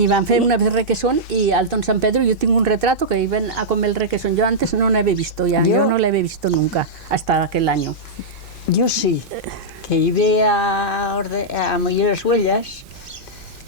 van a hacer una vez requesón y alto en San Pedro yo tengo un retrato que iban a comer el requesón. Yo antes no lo había visto ya, yo no lo había visto nunca hasta aquel año. Yo sí, que iba a mollir las huellas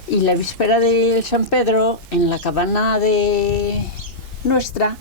y la víspera del San Pedro, en la cabana de nuestra,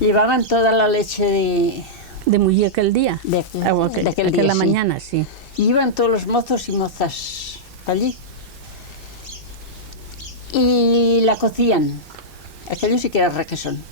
llevaban toda la leche De muy aquel día, de aquel día, aquella sí. mañana, sí. Y iban todos los mozos y mozas allí. Y la cocían, aquello sí que era requesón.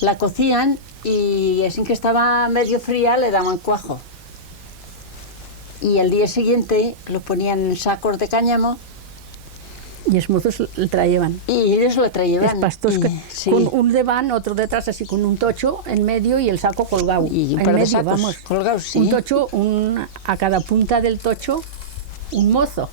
La cocían y así que estaba medio fría le daban cuajo. Y al día siguiente lo ponían en sacos de cáñamo Y los mozos le traían. y ellos lo traían. Es pastos Y- que, sí. con un deván, otro detrás, así con un tocho en medio y el saco colgado. Y un en par de medio, sacos vamos. colgados, sí. Un tocho, a cada punta del tocho, un mozo.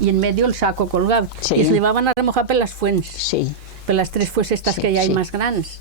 Y en medio el saco colgado. Sí. Y se llevaban a remojar por las fuentes, Sí, por las 3 fuentes estas Sí, que ya hay sí. más grandes.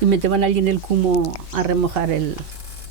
Y meteban allí en el cumo a remojar el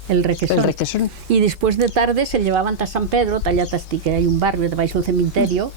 requesón. el requesón. Y después de tarde se llevaban a San Pedro, tallata que hay un barrio debajo del cementerio.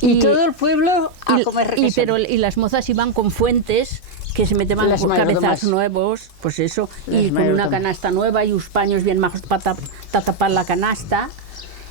Y todo el pueblo a y- comer y, requesón. y las mozas iban con fuentes que se metían Las con cabezas mayordomas. nuevos, pues eso, Las y con una mayordomas. canasta nueva y unos paños bien majos para tapar la canasta,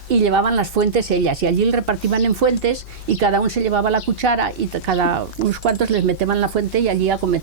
y llevaban las fuentes ellas, y allí le repartían en fuentes, y cada uno se llevaba la cuchara, y cada unos cuantos les metían la fuente y allí a comer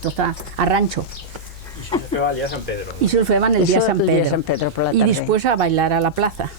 a rancho. Y se fue al día San Pedro. Y se lo llevaban el Eso día San el Pedro. día San Pedro por la y tarde. después a bailar a la plaza.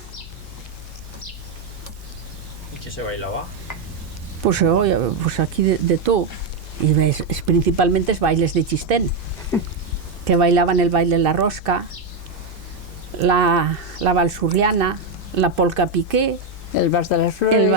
¿Y qué se bailaba? Pues aquí de todo. Y principalmente es bailes de chistén, que bailaban el baile la rosca, la valsurriana, la polca piqué, El Vals de las Flores.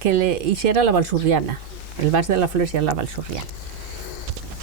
que le hiciera la valsurriana, el vas de la flores y la valsurriana.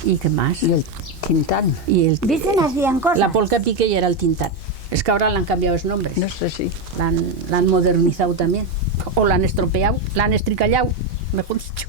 ¿Y qué más? Y el Tintán. Y el, Dicen hacían cosas. la polca piqué y era el tintán. Es que ahora le han cambiado los nombres. No sé si. La han modernizado también. O la han estropeado, la han estricallado, mejor dicho.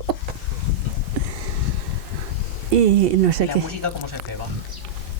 Y no sé ¿La qué. música cómo se pega?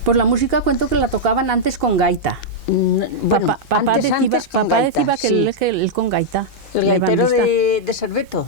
Pues la música cuento que la tocaban antes con gaita. Bueno, Papá antes con papá gaita, decía que, sí. él con gaita. El le van gaitero vista. de Serveto.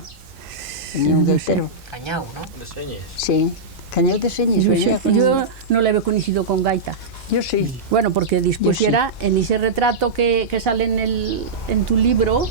Tenía un no gaitero. Cañao, ¿no? De señes. Sí. Cañal de Señas. Yo, venía con yo un- no le había conocido con gaita. yo sí. Bueno, porque después Yo sí. era en ese retrato que sale en tu libro,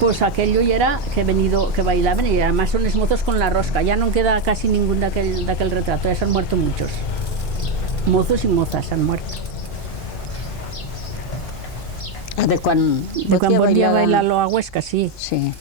pues aquello ya era que bailaban y además son esmozos con la rosca. Ya no queda casi ningún de aquel retrato, ya se han muerto muchos. Mozos y mozas han muerto. De cuando De cuando volvía a bailarlo a Huesca, sí. Sí.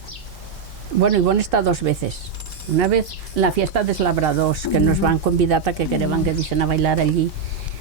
Bueno, Ivonne está 2 veces. Una vez en la fiesta de Labradors, que nos van convidar a que querían que dicen a bailar allí.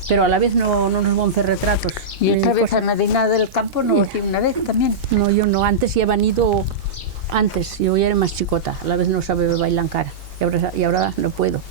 Pero a la vez no nos van a hacer retratos. Y otra vez Cosas- a Medina del Campo, no aquí una vez también. No, yo no. Antes ya han ido. Antes, yo ya era más chicota. A la vez no sabía bailar en cara. Y ahora no puedo.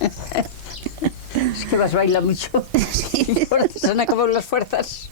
Es que vas a bailar mucho. Y ahora se han acabado las fuerzas.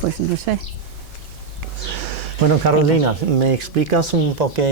Pues no sé. Bueno, Carolina, ¿me explicas un poco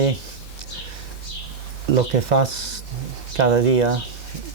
lo que haces cada día,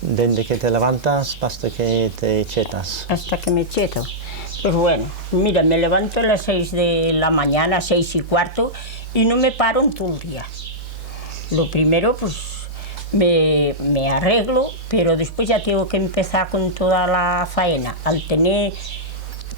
desde que te levantas hasta que te chetas? Hasta que me cheto. Pues bueno, mira, me levanto a las 6 de la mañana, 6:15, y no me paro en todo el día. Lo primero, pues me arreglo, pero después ya tengo que empezar con toda la faena. Al tener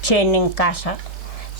chen en casa,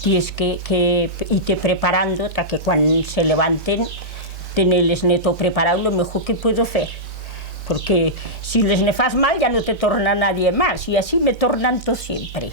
tienes que irte preparando hasta que cuando se levanten, tenerles neto preparado lo mejor que puedo hacer. Porque si les ne fas mal ya no te torna nadie más, y así me tornan todo siempre.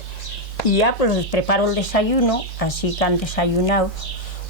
Y ya pues les preparo el desayuno, así que han desayunado,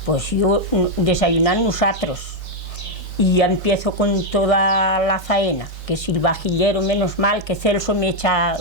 pues yo desayunan nosotros. Y ya empiezo con toda la faena, que si el vajillero, menos mal que Celso me echa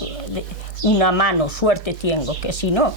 una mano, suerte tengo, que si no,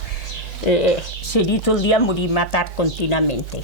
sería todo el día morir matar continuamente.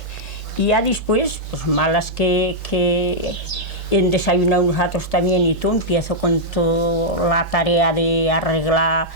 Y ya después, pues malas que en desayunar nosotros también y tú, empiezo con toda la tarea de arreglar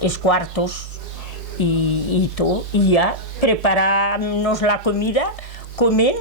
los cuartos y todo, y ya prepararnos la comida, comer.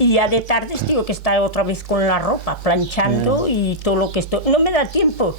Y ya de tardes tengo que estar otra vez con la ropa, planchando y todo lo que estoy. No me da tiempo,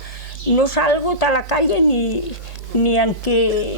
no salgo a la calle ni aunque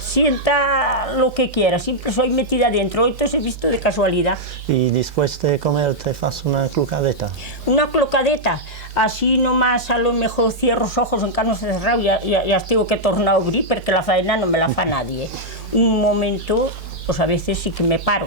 sienta lo que quiera, siempre soy metida adentro. Hoy te he visto de casualidad. ¿Y después de comer te haces una clocadeta? Una clocadeta, así nomás a lo mejor cierro los ojos, en caso de cerrado, ya tengo que tornar a abrir porque la faena no me la fa nadie. Un momento, pues a veces sí que me paro,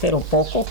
pero poco.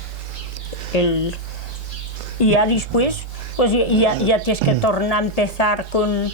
Y ya después, pues ya tienes que tornar a empezar con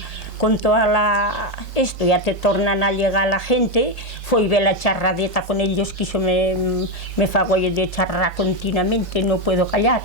toda esto, ya te tornan a llegar la gente, fui ver la charradeta con ellos, que eso me fago de charrar continuamente, no puedo callar,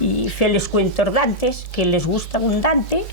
y fe les cuentos dantes, que les gusta abundante,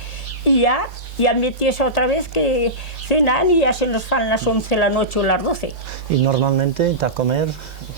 y ya metías otra vez que cenan y ya se nos fan las 11 de la noche o las 12. ¿Y normalmente a comer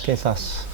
qué haces?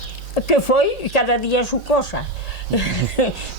Que fue cada día su cosa,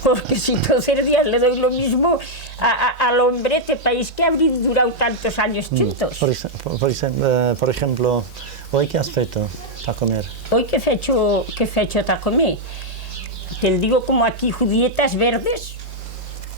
porque si todos los días le doy lo mismo al hombrete país que habría durado tantos años juntos. Por ejemplo, ¿hoy qué has hecho para comer? Hoy qué fecho para comer. Te digo como aquí judietas verdes,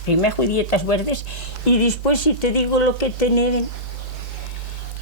primero judietas verdes, y después si te digo lo que tienen,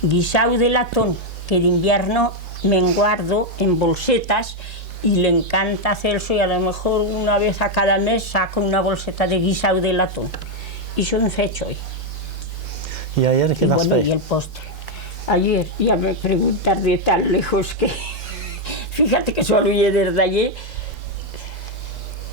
guisado de latón, que de invierno me guardo en bolsetas, y le encanta Celso, y a lo mejor una vez a cada mes saco una bolseta de guisado de latón. Y son fecho hoy. ¿Y ayer qué vas a hacer? Y el postre. Ayer, ya me preguntas de tan lejos que... Fíjate que solo oye desde ayer.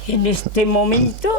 En este momento...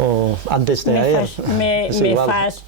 ¿O antes de ayer? Me fas...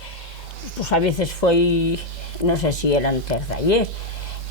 Pues a veces fue... No sé si era antes de ayer,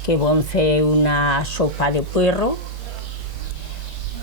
que van a hacer una sopa de puerro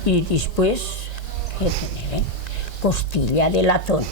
y después, ¿qué tiene? Costilla de latón,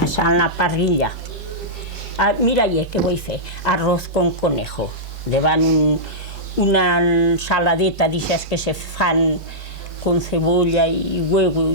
asada en la parrilla. Mira ayer que voy a hacer arroz con conejo, llevan una ensaladeta de esas que se fan con cebolla y huevo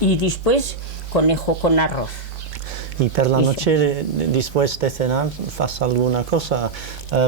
y después conejo con arroz. ¿Y por la noche, después de cenar, haces alguna cosa?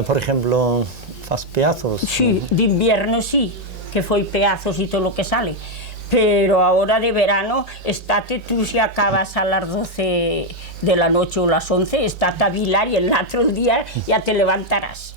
Por ejemplo, ¿haces pedazos? Sí, de invierno sí, que fue pedazos y todo lo que sale. Pero ahora de verano, estate tú si acabas a las 12 de la noche o las 11, estate a vilar y el otro día ya te levantarás.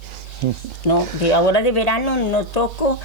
No, ahora de verano no toco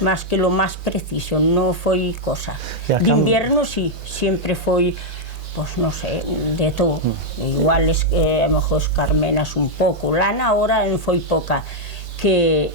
más que lo más preciso, no fue cosa. De invierno sí, siempre fue... Pues no sé, de todo. Igual es que a lo mejor escarmenas un poco. Lana ahora fue poca. Que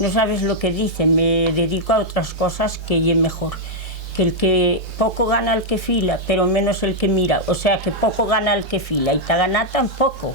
no sabes lo que dice, me dedico a otras cosas que ye mejor. Que el que poco gana el que fila, pero menos el que mira. O sea, que poco gana el que fila y te gana tampoco.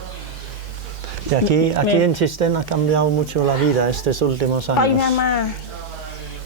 Y aquí en Chistén ha cambiado mucho la vida estos últimos años. Ay, mamá.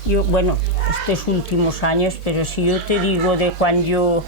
Yo, bueno, estos últimos años, pero si yo te digo de cuando yo...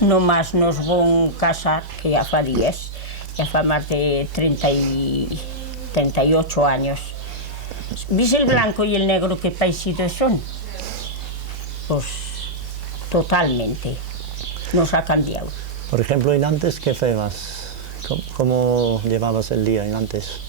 No más nos van a casar, que ya fa 10, ya fa más de 38 años. ¿Ves el blanco y el negro qué parecidos son? Pues totalmente. nos ha cambiado. Por ejemplo, ¿y antes qué febas? ¿Cómo llevabas el día en antes?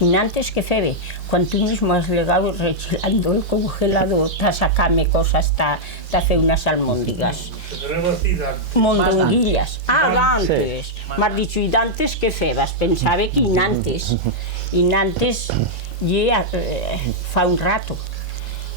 Y antes que febe, cuando tú mismo has llegado rechelando el congelador, te sacame cosas, te hace unas almóndigas. Mondonguillas. Ah, antes. Sí. M'has dicho, y antes que febas? Pensaba que inantes. Inantes, ya fa un rato.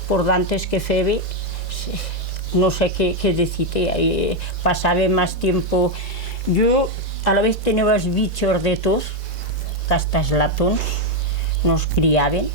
Por antes que febe, no sé qué decirte, pasaba más tiempo. Yo a la vez tenía los bichos de todos, hasta latons, nos criaven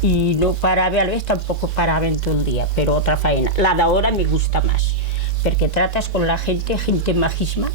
y no paraba, a la vez tampoco paraba en todo el día, pero otra faena. La de ahora me gusta más, porque tratas con la gente majísima.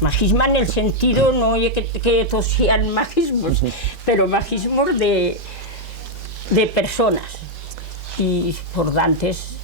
Majísima en el sentido, no oye que todos sean majismos, pero majismos de personas. Y por antes,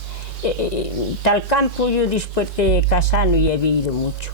tal campo yo después de casar no he vivido mucho,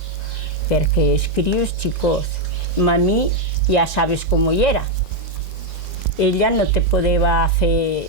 porque es críos chicos, mami ya sabes cómo era. Ella no te podía hacer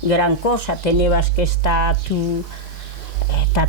gran cosa, tenías que estar tú,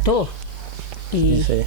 todo. Y Sí.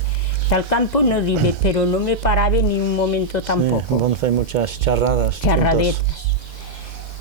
tal campo no vive, pero no me paraba ni un momento tampoco. Sí, entonces muchas charradas. Charradetas. juntos.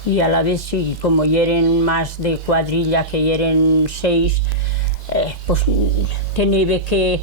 Y a la vez, sí, como eran más de cuadrilla, que eran 6, pues tenía que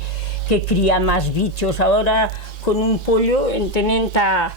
criar más bichos. Ahora con un pollo tenen ta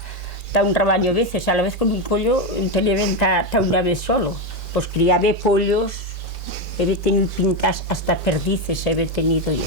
un rebaño veces, a la vez con un pollo tenen ta una vez solo. Pues criaba pollos, he tenido pintas hasta perdices, he tenido yo,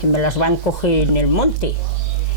que me las van a coger en el monte,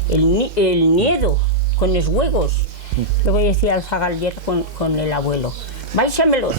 el niedo, con los huevos. Le voy a decir al zagalier con el abuelo, váisamelos,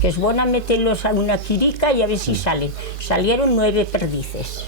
que es buena meterlos a una quirica y a ver si salen. Salieron 9 perdices.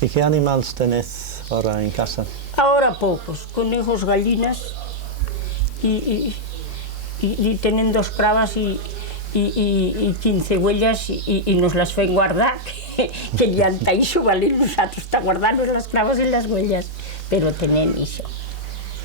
¿Y qué animales tenés ahora en casa? Ahora pocos, conejos, gallinas y tienen 2 cravas y 15 huellas y nos las fue guardar, que ya han taíso, ¿vale? Nosotros está guardando las cravas y las huellas, pero tienen eso,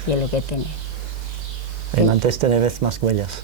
y es lo que tienen. Antes tenías más huellas.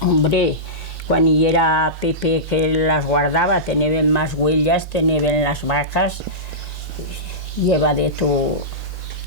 Hombre, cuando era Pepe que las guardaba, tenían más huellas, tenían las vacas, lleva de todo.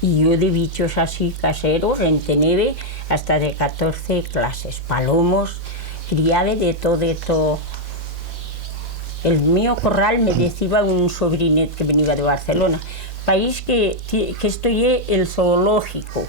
Y yo de bichos así caseros, tenía hasta de 14 clases, palomos, criaba de todo. El mío corral me decía un sobrinet que venía de Barcelona, país que estoy el zoológico.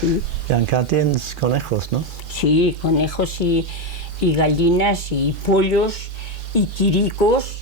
Sí. Y acá tienes conejos, ¿no? Sí, conejos y gallinas y pollos y quiricos,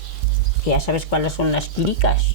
que ya sabes cuáles son las quiricas,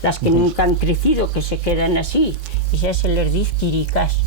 las que nunca han crecido, que se quedan así, esas se les dice quiricas.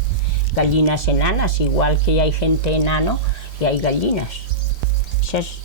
Gallinas enanas, igual que hay gente enano y hay gallinas, esas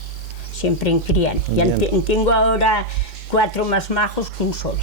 siempre crían. Ya tengo ahora 4 más majos que un solo.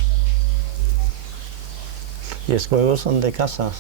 ¿Y los huevos son de casa?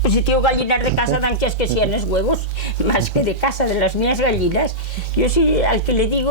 Pues si tengo gallinas de casa, dan que sean los huevos, más que de casa, de las mías gallinas. Yo sí, al que le digo,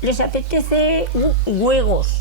les apetece huevos,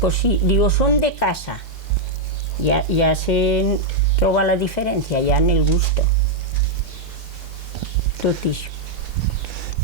pues sí, digo, son de casa. Ya se troba la diferencia, ya en el gusto. Totis.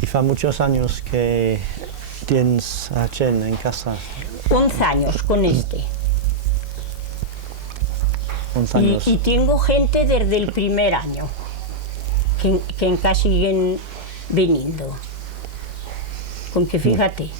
¿Y fa muchos años que tienes a Chen en casa? 11 años con este. 11 años. Y tengo gente desde el primer año, que en casa siguen viniendo. Con que fíjate,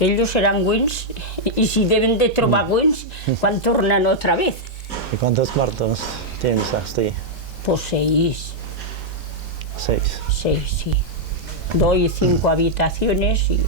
ellos serán buenos, y si deben de trobar buenos, cuando tornan otra vez. ¿Y cuántos cuartos tienes así? Pues 6. 6. 6, sí. Doy 5 habitaciones y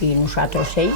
nosotros 6.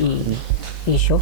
Y eso.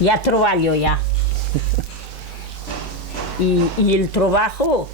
Ya trabajo ya. Y el trabajo,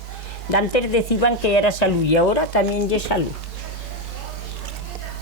antes decían que era salud y ahora también es salud.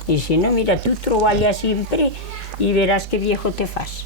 Y si no, mira, tú trabajas siempre y verás qué viejo te fas.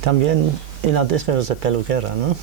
También en antes fueras de peluquera, ¿no?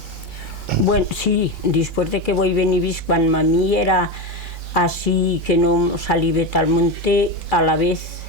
Bueno, sí, después de que voy a venir, cuando mami era así, que no salía tal monte, a la vez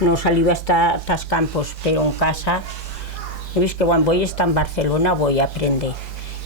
no salía hasta los campos, pero en casa, he visto que cuando voy a estar en Barcelona voy a aprender.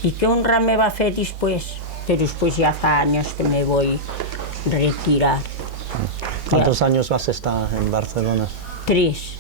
¿Y qué honra me va a hacer después? pero después ya hace años que me voy a retirar. ¿Cuántos años vas a estar en Barcelona? 3.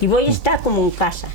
Y voy a estar como en casa.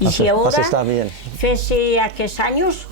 Y si ahora, está bien. hace aquellos años,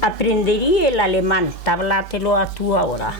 aprendería el alemán, tablátelo a tú ahora.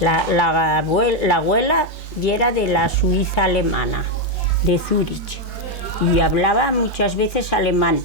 La abuela era de la Suiza alemana, de Zúrich, y hablaba muchas veces alemán.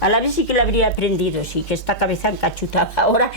A la vez sí que lo habría aprendido, sí, que esta cabeza encachutada ahora,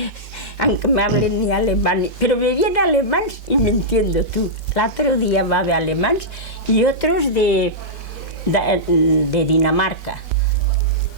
aunque me hablen ni alemán, pero me viene alemán y me entiendo tú. El otro día va de alemán y otros de Dinamarca,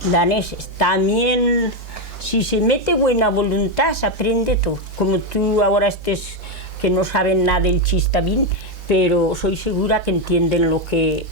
daneses. También, si se mete buena voluntad, se aprende todo. Como tú ahora estés, que no saben nada del chistavín, pero soy segura que entienden lo que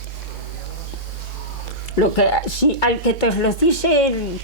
si al que te lo dice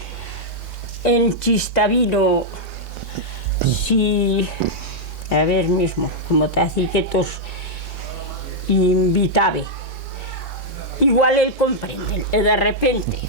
en chistavino, si a ver mismo, como te hace que tos invitabe, igual él comprende, de repente.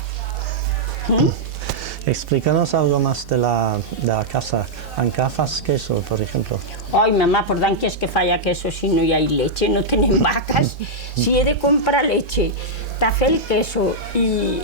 Explícanos algo más de la casa. ¿Encara fas queso, por ejemplo? Ay, mamá, por dan que es que falla queso si no hay leche, no tienen vacas. Si he de comprar leche, tafe el queso y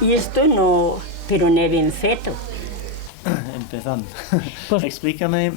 esto no, pero no he bien feto. Empezando. Pues- explícame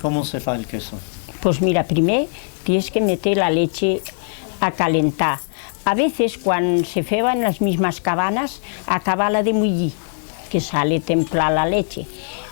cómo se fa el queso. Pues mira, primero tienes que meter la leche a calentar. A veces, cuando se feba en las mismas cabanas, acaba de mullir, que sale templada la leche.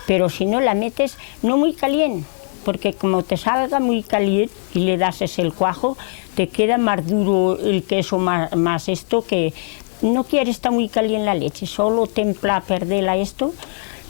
Pero si no la metes, no muy caliente, porque como te salga muy caliente y le das el cuajo, te queda más duro el queso, más esto, que no quiere estar muy caliente la leche, solo templa, perderla esto,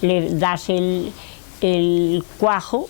le das el cuajo,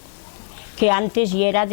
que antes ya era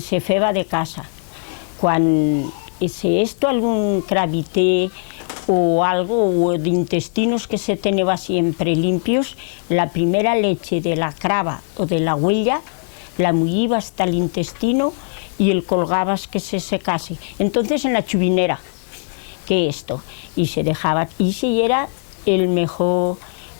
se feba de casa. Cuando esto algún cravité o algo o de intestinos que se tenía siempre limpios, la primera leche de la crava o de la huella la mullía hasta el intestino y el colgabas que se secase. Entonces en la chubinera, que esto, y se dejaba, y si era el mejor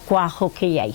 cuajo que hay.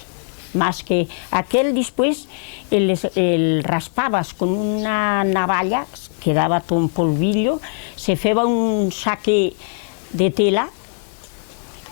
Más que aquel después, el raspabas con una navalla, quedaba todo un polvillo, se feba un saque de tela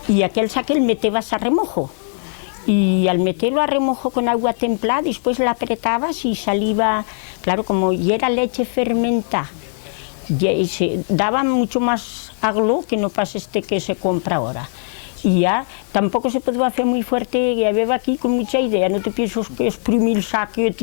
y aquel saque el metías a remojo. Y al meterlo a remojo con agua templada, después la apretabas y salía, claro, como ya era leche fermentada, y se daba mucho más aglo que no pasa este que se compra ahora. Y ya tampoco se podía hacer muy fuerte, ya veo aquí con mucha idea, no te piensas que exprimir el saque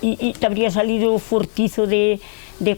y te habría salido fortizo de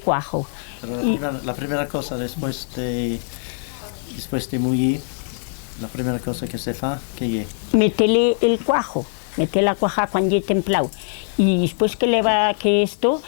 cuajo. Pero la primera cosa después de mullir, la primera cosa que se fa, ¿qué es? Métele el cuajo, mete la cuaja cuando ya templado. Y después que le va que esto,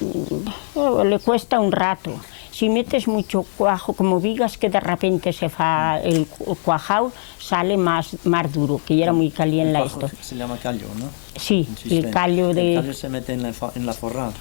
le cuesta un rato. Si metes mucho cuajo, como digas que de repente se fa el cuajao, sale más duro, que ya era muy caliente la esto. Se llama callo, ¿no? Sí, el callo de... El callo se mete en la forrada.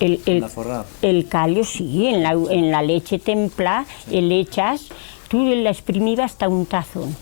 El callo sí, en la leche templada, sí. Le echas, tú la exprimibas hasta un tazón.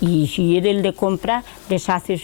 Y si es el de compra, deshaces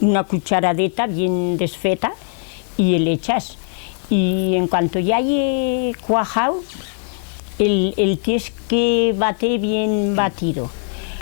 una cucharadeta bien desfeta y le echas. Y en cuanto ya haya cuajado, el tienes que bater bien batido.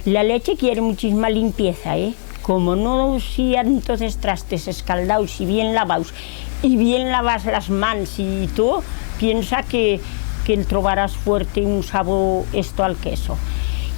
La leche quiere muchísima limpieza, ¿eh? Como no sean entonces trastes escaldados y bien lavados, y bien lavas las manos y todo, piensa que trobarás fuerte un sabor esto al queso.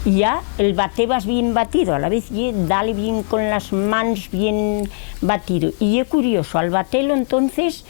Y ya el batebas bien batido, a la vez y dale bien con las manos bien batido. Y es curioso, al baterlo entonces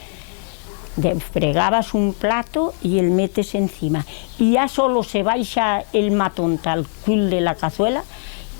fregabas un plato y el metes encima. Y ya solo se baixa el matón tal cul de la cazuela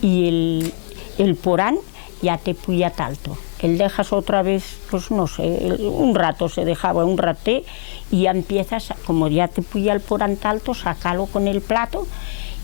y el porán ya te puya talto. El dejas otra vez, pues no sé, un rato se dejaba, un raté, y ya empiezas, como ya te puya el porán talto, sácalo con el plato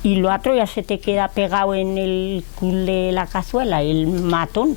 y lo otro ya se te queda pegado en el cul de la cazuela, el matón.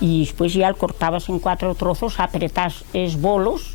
Y después ya lo cortabas en 4 trozos, apretas bolos,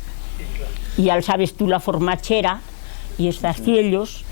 y ya sabes tú la formachera y estos ciellos,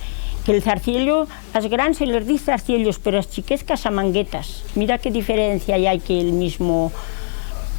Que el zarciello, las grandes se les dice zarciellos, pero las chiques casamanguetas. Mira qué diferencia hay que el mismo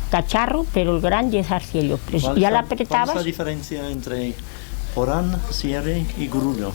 cacharro, pero el gran y el zarciello. Pues ya la apretabas. ¿Cuál es la diferencia entre porán, cierre y grullo?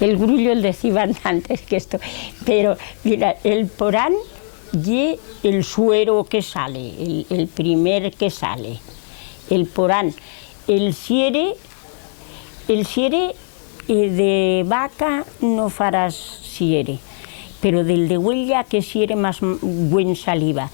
El grullo el decían antes que esto. Pero mira, el porán y el suero que sale, el primer que sale. El porán. El cierre de vaca no farás cierre, pero del de huella que cierre más buen saliva.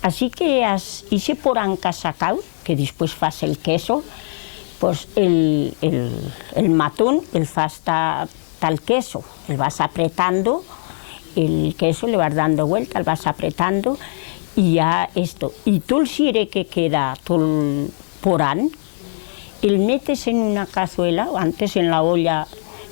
Así que ese porán que has sacado, que después fas el queso, pues el matón, el fas tal queso, el vas apretando, el queso le vas dando vuelta, el vas apretando y ya esto. Y todo el cierre que queda, todo el porán, el metes en una cazuela, o antes en la olla,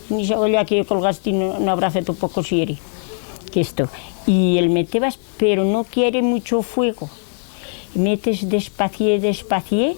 en esa olla que colgaste no habrá feito poco cierre, que esto, y el metebas, pero no quiere mucho fuego, metes despacio,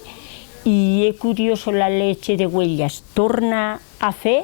y es curioso la leche de huellas, torna a hacer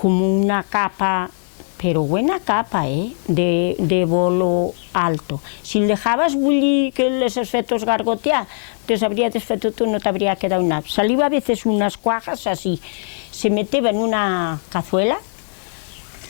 como una capa, pero buena capa, de bolo alto. Si le dejabas bullir que les has feito gargotear, te habría desfeito tú, no te habría quedado nada. Salía a veces unas cuajas así, se meteba en una cazuela,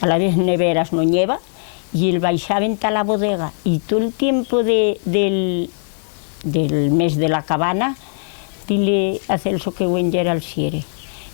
a la vez neveras no lleva, y el baixaven a la bodega, y todo el tiempo del mes de la cabana, dile a Celso que buen era el cierre.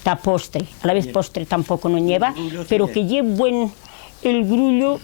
Da postre, a la vez postre tampoco no lleva, pero que lleve buen el grullo.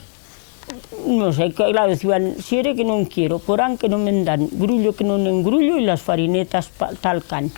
No sé, claro, decían, cierre que no quiero, porán que no me dan, grullo que no engrullo y las farinetas tal can.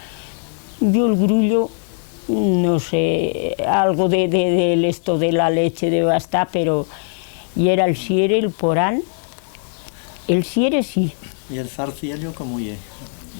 Yo el grullo, no sé, algo de esto de la leche de basta, pero y era el cierre, el porán, el cierre sí. ¿Y el zarciello cómo es?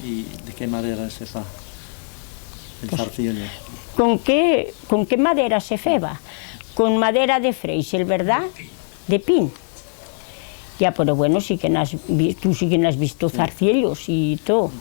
¿Y de qué madera se fa? El zarciello. ¿Con qué madera se feba? Con madera de freisel, ¿verdad? De pin. Ya, pero bueno, sí que tú sí que has visto zarciellos y todo,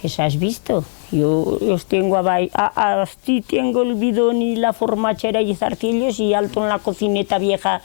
que se has visto. Yo los tengo así tengo el bidón y la formachera y zarciellos, y alto en la cocineta vieja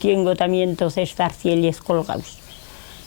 tengo también entonces zarciellos colgados.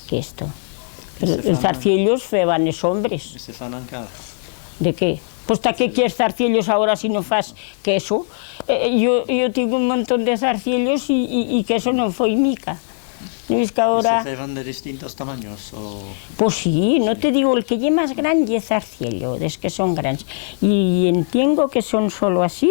Que esto. Pero los zarciellos feban los hombres. ¿Se fanan cara? ¿De qué? Pues ¿para qué quieres zarciellos ahora si no fas queso? Yo tengo un montón de zarciellos y queso no fue mica. ¿No es que ahora... ¿Se ceban de distintos tamaños? O... Pues sí, no te digo, el que es más grande es zarciello, es que son grandes. Y entiendo que son solo así,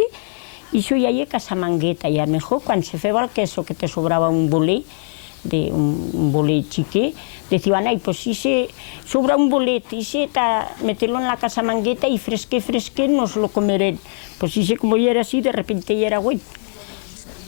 y eso ya es casamangueta, y a lo mejor cuando se feba el queso que te sobraba un bolet, de un bolet chique, decían, ay, pues si se sobra un bolet y se meterlo en la casamangueta y fresque nos lo comeré. Pues si se como ya era así, de repente ya era bueno.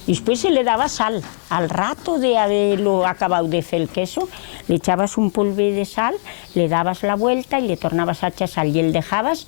Después se le daba sal. Al rato de haberlo acabado de hacer el queso, le echabas un polvo de sal, le dabas la vuelta y le tornabas a echar sal y el dejabas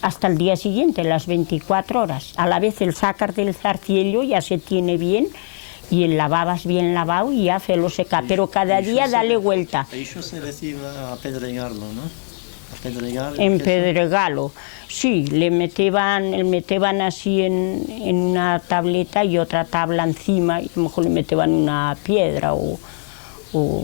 hasta el día siguiente, las 24 horas. A la vez el sacar del zarciello ya se tiene bien y el lavabas bien lavado y ya hacerlo secar, pero cada día dale vuelta. Eso se decía apedregarlo, ¿no? Empedregalo. Sí, le meteban así en una tableta y otra tabla encima, y a lo mejor le meteban una piedra o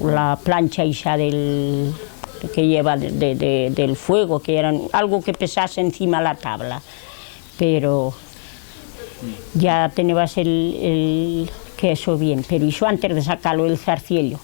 la plancha esa que lleva del fuego, que era algo que pesase encima la tabla. Pero ya tenías el queso bien, pero eso antes de sacarlo el zarciello.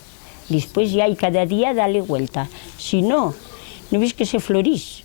Después ya hay cada día darle vuelta. Si no, ¿no ves que se florís?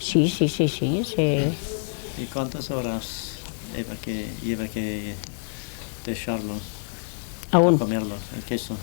Sí. ¿Y cuántas horas lleva que dejarlo? Aún. Comerlo, el queso.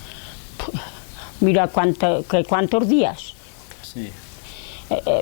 Mira, ¿cuántos días? Sí.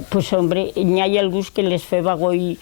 Pues hombre, hay algunos que les feba hoy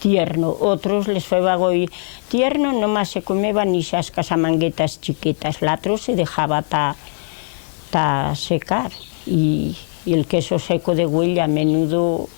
tierno, otros les feba hoy tierno, nomás se comeban esas casamanguetas chiquitas, la otro se dejaba ta secar y el queso seco de huella a menudo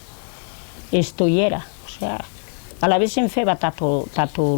esto y era, o sea, a la vez se enfeba todo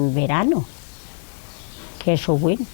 el verano, queso bueno.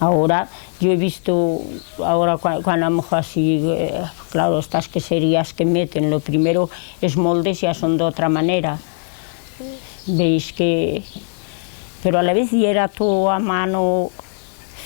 Ahora, yo he visto, ahora cuando a lo mejor así, claro, estas queserías que meten, lo primero es moldes ya son de otra manera, veis que... Pero a la vez y era todo a mano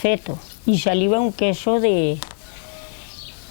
feto. Y salía un queso de...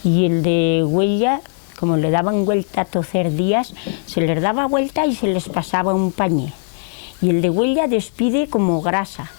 Y el de huella, como le daban vuelta a tocer días, se les daba vuelta y se les pasaba un pañé. Y el de huella despide como grasa.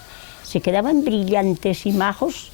Se quedaban brillantes y majos.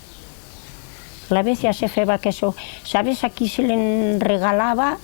A la vez ya se feba queso. ¿Sabes? Aquí se le regalaba,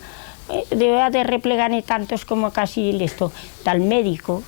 debía de replegar tantos como casi listo. Al médico,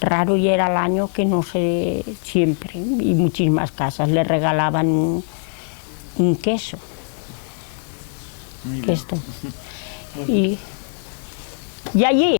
raro y era el año que no sé, siempre, y muchísimas casas le regalaban un queso. Y allí